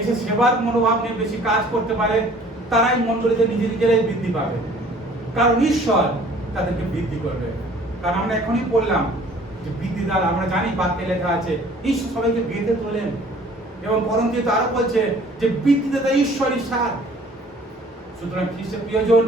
এসে সেবার মনোভাব নিয়ে বেশি কাজ করতে পারে, তারাই মণ্ডলীতে নিজেরাই বৃদ্ধি পাবে, কারণ ঈশ্বর তাদেরকে বৃদ্ধি করবে। কারণ আমরা এখনই বললাম যে বৃদ্ধি দ্বারা, আমরা জানি বাক্যে লেখা আছে ঈশ্বর সবাইকে বেঁধে তোলেন, এবং করন্থীতে আরো বলছে যে বৃদ্ধিদাতা ঈশ্বরই সার। সুতরাং খ্রিস্টের প্রিয়জন,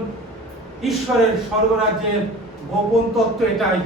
ঈশ্বরের স্বর্গরাজ্যের গোপন তত্ত্ব এটাই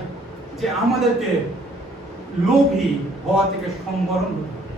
যে আমাদেরকে লোভী হওয়া থেকে সম্বরণ হতে হবে,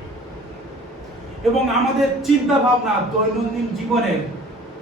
এবং আমাদের চিন্তা ভাবনা দৈনন্দিন জীবনে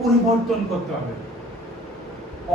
পরিবর্তন করতে হবে।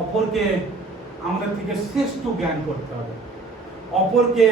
অপরকে আমাদের থেকে শ্রেষ্ঠ জ্ঞান করতে হবে, অপরকে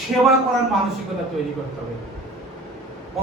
সেবা করার মানসিকতা তৈরি করতে হবে,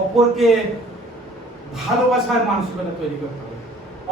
অপরকে ভালোবাসার মানসিকতা তৈরি করতে হবে,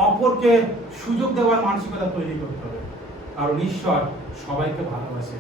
অপরকে সুযোগ দেওয়ার মানসিকতা তৈরি করতে হবে। কারণ ঈশ্বর সবাইকে ভালোবাসে।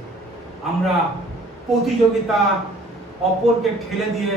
আমরা প্রতিযোগিতা, অপরকে ঠেলে দিয়ে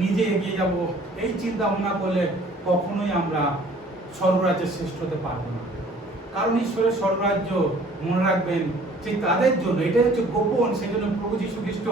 নিজে এগিয়ে যাব, এই চিন্তা ভাবনা করলে কখনোই আমরা স্বর্গরাজ্যে শ্রেষ্ঠ হতে পারবো না। কারণ ঈশ্বরের স্বর্গরাজ্য, মনে রাখবেন, যে তাদের জন্য, এটাই হচ্ছে গোপন। সেই জন্য প্রভু যীশু খ্রিস্ট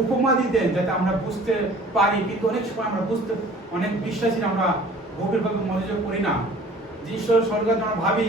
উপমা দিতেন যাতে আমরা বুঝতে পারি। কিন্তু অনেক সময় আমরা বুঝতে, অনেক বিশ্বাসীরা আমরা গভীরভাবে মনোযোগ করি না যে ঈশ্বরের স্বর্গরাজ্য। আমরা ভাবি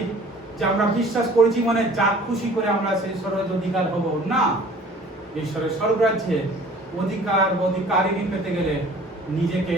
যে আমরা বিশ্বাস করেছি মানে যা খুশি করে আমরা সেই স্বর্গরাজ্য অধিকার হব না। ঈশ্বরের স্বর্গরাজ্যে অধিকারিণী পেতে গেলে নিজেকে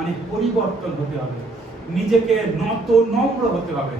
অনেক পরিবর্তন হতে হবে, নিজেকে নত নম্র হতে হবে,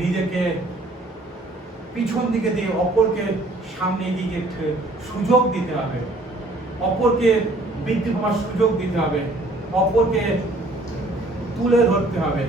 নিজেকে পিছন দিকে দিয়ে অপরকে সামনে এগিয়ে সুযোগ দিতে হবে, অপরকে বৃদ্ধি পাওয়ার সুযোগ দিতে হবে, অপরকে তুলে ধরতে হবে,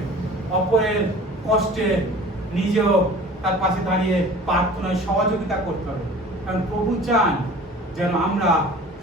অপরের কষ্টে নিজেও তার পাশে দাঁড়িয়ে প্রার্থনায় সহযোগিতা করতে হবে। কারণ প্রভু চান যেন আমরা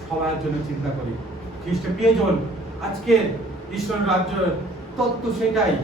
সবার জন্য চিন্তা করি। খ্রিস্টের প্রিয়জন, আজকের ঈশ্বরের রাজ্যের তত্ত্ব সেটাই,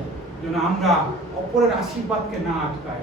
যেন আমরা অপরের আশীর্বাদকে না আটকাই,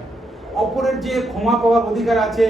অপরের যে ক্ষমা পাওয়ার অধিকার আছে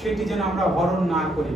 সেটি যেন আমরা হরণ না করি,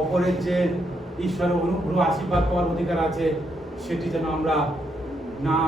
অপরের যে ঈশ্বরের অনুগ্রহ আশীর্বাদ পাওয়ার অধিকার আছে সেটি যেন আমরা না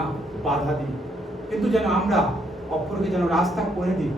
বাধা দিই, কিন্তু যেন আমরা অপরকে যেন রাস্তা করে দিই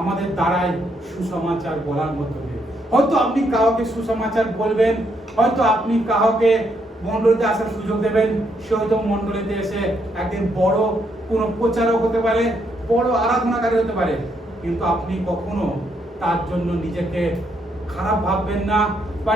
আমাদের দ্বারাই সুসমাচার বলার মধ্য দিয়ে। হয়তো আপনি কাউকে সুসমাচার বলবেন, হয়তো আপনি কাউকে মণ্ডলীতে আসার সুযোগ দেবেন, সে হয়তো মণ্ডলীতে এসে একদিন বড় কোনো প্রচারক হতে পারে, বড় আরাধনাকারী হতে পারে, কিন্তু আপনি কখনো তার জন্য নিজেকে খারাপ ভাববেন না, বা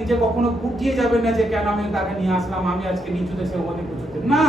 নিজে কখনো গুটিয়ে যাবেন না যে কেন আমি তাকে নিয়ে আসলাম, আমি আজকে নিচু দেশে অনেক উঁচুতে না।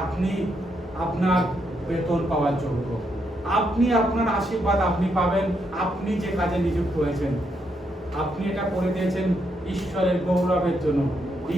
আপনি আপনার বেতন পাওয়ার যোগ্য, আপনি আপনার আশীর্বাদ আপনি পাবেন। আপনি যে কাজে নিযুক্ত হয়েছেন, আপনি এটা করে দিয়েছেন ঈশ্বরের গৌরবের জন্য,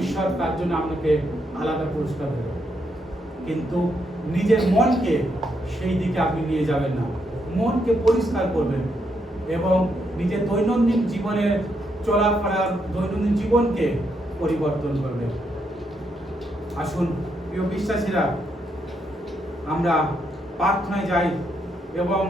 ঈশ্বর তার জন্য আপনাকে আলাদা পুরস্কার দেবে। কিন্তু নিজের মনকে সেই দিকে আপনি নিয়ে যাবেন না, মনকে পরিষ্কার করবেন এবং নিজের দৈনন্দিন জীবনে চলাফেরার দৈনন্দিন জীবনকে পরিবর্তন করবেন। আসুন প্রিয় বিশ্বাসীরা, আমরা প্রার্থনায় যাই এবং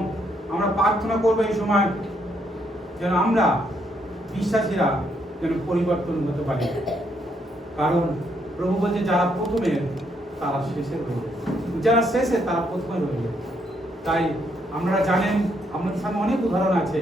আমরা প্রার্থনা করবো এই সময় যেন আমরা বিশ্বাসীরা যেন পরিবর্তন হতে পারি। কারণ প্রভু বলছে যারা প্রথমে তারা শেষে রইবে, যারা শেষে তারা প্রথমে রইবে। তাই আপনারা জানেন, আপনাদের সামনে অনেক উদাহরণ আছে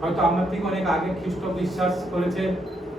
হয়তো আপনার থেকে অনেক আগে খ্রিস্ট বিশ্বাস করেছে,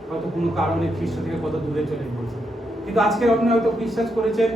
হয়তো কোনো কারণে খ্রিস্ট থেকে কত দূরে চলে গেছে, কিন্তু আজকে আপনি হয়তো বিশ্বাস করেছেন,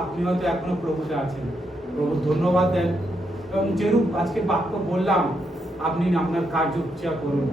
আপনি হয়তো এখনো প্রভুতে আছেন। প্রভু ধন্যবাদ দেন, এবং যেরূপ আজকে বাক্য বললাম আপনি আপনার কার্য করুন,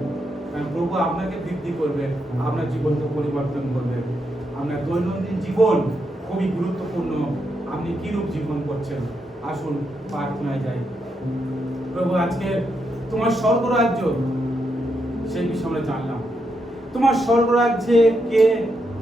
কারণ প্রভু আপনাকে বৃদ্ধি করবে, আপনার জীবনকে পরিবর্তন করবে। আপনার দৈনন্দিন জীবন খুবই গুরুত্বপূর্ণ, আপনি কিরূপ জীবন করছেন। আসুন প্রার্থনায় যাই। প্রভু আজকে তোমার স্বর্গরাজ্য সেই বিষয়ে আমরা জানলাম, তোমার স্বর্গরাজ্যে কে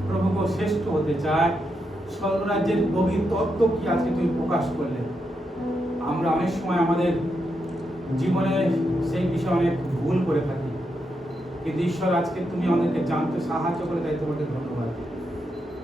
প্রভু শ্রেষ্ঠ হতে চায়, স্বর্গরাজ্যের গভীর তত্ত্ব কি আজকে তুমি প্রকাশ করলে। আমরা অনেক সময় আমাদের জীবনে সেই বিষয়ে অনেক ভুল করে থাকি, কিন্তু ঈশ্বর আজকে তুমি আমাদেরকে জানতে সাহায্য করে, তাই তোমাকে ধন্যবাদ।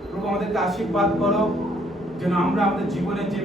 প্রভু আমাদেরকে আশীর্বাদ করো যেন আমরা আমাদের জীবনে যে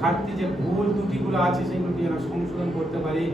ঘাটতি, যে ভুল ত্রুটিগুলো আছে সেগুলোকে যেন সংশোধন করতে পারি,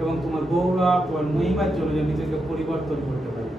এবং তোমার গৌরব, তোমার মহিমার জন্য যেন নিজেকে পরিবর্তন করতে পারি।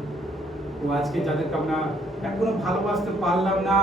তো আজকে যাদেরকে আমরা এখনো ভালোবাসতে পারলাম না,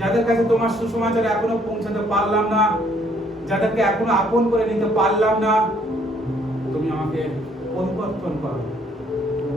যাদের কাছে তোমার সুসমাচার এখনো পৌঁছাতে পারলাম না, যাদেরকে এখনো আপন করে নিতে পারলাম না, তুমি আমাকে পরিবর্তন করো,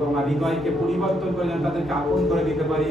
আমার হৃদয়কে পরিবর্তন করে যেন তাদেরকে আপন করে নিতে পারি,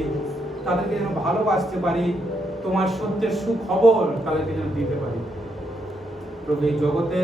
তাদেরকে যেন ভালোবাসতে পারি, তোমার সত্যের সুখবর তাদেরকে যেন দিতে পারি। প্রভু এই জগতে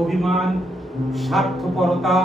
অভিমান, স্বার্থপরতা,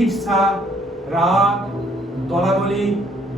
ঈর্ষা, রাগ, দলাদলি,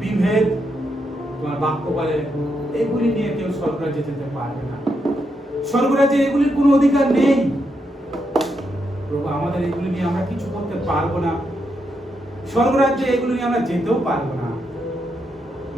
বিভেদ, তোমার বাক্য বলে এগুলি নিয়ে কেউ স্বর্গরাজ্যে যেতে পারবে না। স্বর্গরাজ্যে এগুলির কোনো অধিকার নেই। প্রভু আমাদের এগুলি নিয়ে আমরা কিছু করতে পারবো না, স্বর্গরাজ্যে এগুলো নিয়ে আমরা যেতেও পারবো না।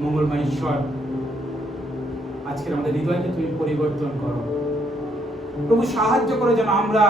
মঙ্গলময় ঈশ্বর, আজকে আমাদের হৃদয়কে তুমি পরিবর্তন করো প্রভু, সাহায্য করে যেন আমরা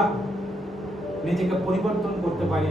নিজেকে পরিবর্তন করতে পারি,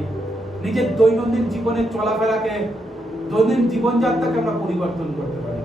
নিজের দৈনন্দিন জীবনের চলাফেরাকে, দৈনন্দিন জীবনযাত্রাকে আমরা পরিবর্তন করতে পারি,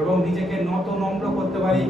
এবং নিজেকে নত নম্র করতে পারি,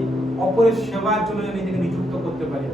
অপরের সেবার জন্য নিজেকে নিযুক্ত করতে পারি,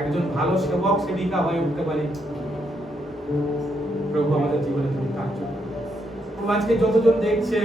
একজন ভালো সেবক সেবিকা হয়ে উঠতে পারি। প্রভু আমাদের জীবনে তুমি কাজ করো প্রভু। আজকে যতজন দেখছে,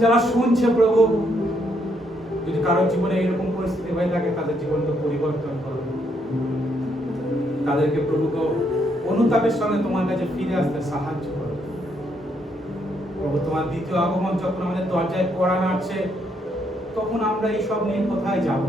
যারা শুনছে প্রভু, যদি কারোর জীবনে এরকম পরিস্থিতি হয়ে থাকে, তাদের জীবনকে পরিবর্তন করো, তাদেরকে প্রভুকে অনুতাপের সঙ্গে তোমার কাছে ফিরে আসতে সাহায্য করো। প্রভু তোমার দ্বিতীয় আগমন যখন আমাদের দরজায় কড়া নাড়ছে, তখন আমরা এইসব নিয়ে কোথায় যাব?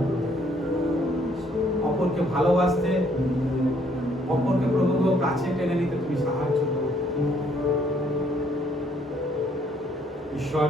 অপরকে ভালোবাসতে, অপরকে প্রভুকে কাছে টেনে নিতে তুমি সাহায্য করো। ঈশ্বর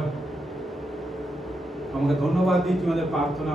আমাকে ধন্যবাদ দিই, তোমাদের প্রার্থনা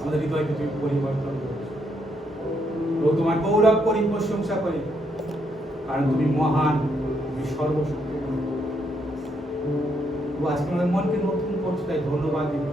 আমাদের হৃদয়কে তুমি পরিবর্তন করেছো। তোমার গৌরব করি, প্রশংসা করি, কারণ তুমি মহান, তুমি সর্বশক্তিমান। আজকে আমাদের মনকে নতুন করছো, তাই ধন্যবাদ দিই।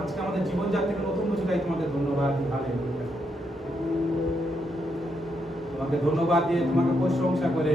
আজকে আমাদের জীবনযাত্রাকে নতুন করছো, তাই তোমাকে ধন্যবাদ দিই। হালেলুয়া। তোমাকে ধন্যবাদ দিয়ে, তোমাকে প্রশংসা করে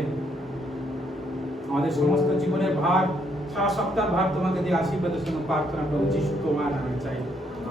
আমাদের সমস্ত জীবনের ভার, সারা সপ্তাহ ভার তোমাকে দিয়ে আশীর্বাদের সঙ্গে প্রার্থনা করো, যিশু তোমার নামে চাই,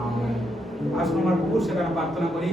আমেন। আসুন আমার প্রভু সেখানে প্রার্থনা করি।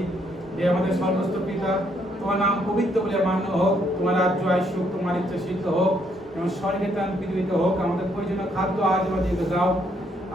হে আমাদের সর্বস্ত পিতা, তোমার নাম পবিত্র বলে মান্য হোক, তোমার রাজ্য আসুক, তোমার ইচ্ছা সিদ্ধ হোক, এবং স্বর্গে তেমন পৃথিবীতে হোক। আমাদের প্রয়োজনীয় খাদ্য আজ আমাদেরকে দাও,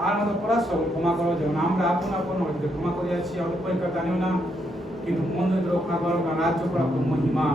আর আমাদের পরাধ সকল ক্ষমা করো, যেমন আমরা আপন আপন আমাদেরকে ক্ষমা করিয়াছি। আমাদের পরীক্ষা জানিও না, কিন্তু মন হইতে রক্ষা করো, কারণ রাজ্য করা মহিমা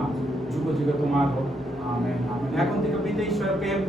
যুগ যুগে তোমার হোক, আমেন আমেন। এখন থেকে পিতা ঈশ্বরের প্রেম,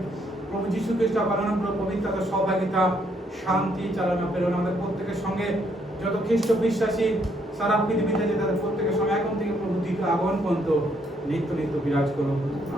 প্রভু যীশু খ্রিস্ট অনুগ্রহ, পবিত্রতা, সহভাগিতা, শান্তি, চালনা প্রেরণা আমাদের প্রত্যেকের সঙ্গে, যত খ্রিস্ট বিশ্বাসী সারা পৃথিবীতে যে তাদের প্রত্যেকের সঙ্গে এখন থেকে প্রভু দ্বিতীয় আগমন পর্যন্ত নিত্য নিত্য বিরাজ করো,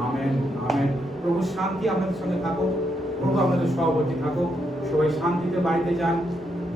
আমেন আমেন। প্রভু শান্তি আমাদের সঙ্গে থাকুক, প্রভু আমাদের সভাপতি থাকুক। সবাই শান্তিতে বাড়িতে যান,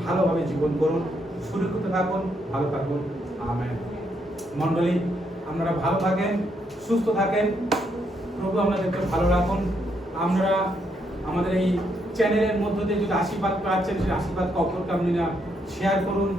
ভালোভাবে জীবন করুন, সুরক্ষিত থাকুন, ভালো থাকুন, আমেন। মণ্ডলী, আপনারা ভালো থাকেন, সুস্থ থাকেন, প্রভু আমাদেরকে ভালো রাখুন। আমরা আমাদের এই চ্যানেলের মধ্য দিয়ে যদি আশীর্বাদ পাচ্ছেন, সেই আশীর্বাদকে অপরকে আপনারা শেয়ার করুন,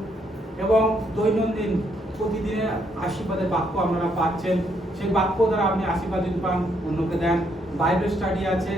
এবং দৈনন্দিন প্রতিদিনের আশীর্বাদের বাক্য আপনারা পাচ্ছেন, সেই বাক্য দ্বারা আপনি আশীর্বাদ যদি পান, অন্যকে দেন। বাইবেল স্টাডি আছে,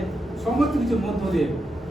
সমস্ত কিছুর মধ্য দিয়ে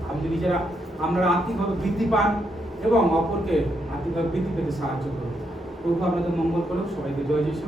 আপনি নিজেরা আপনারা আর্থিকভাবে বৃদ্ধি পান, এবং অপরকে আর্থিকভাবে বৃদ্ধি পেতে সাহায্য করুন। প্রভু আপনাদের মঙ্গল করুন। সবাইকে জয় যিশু।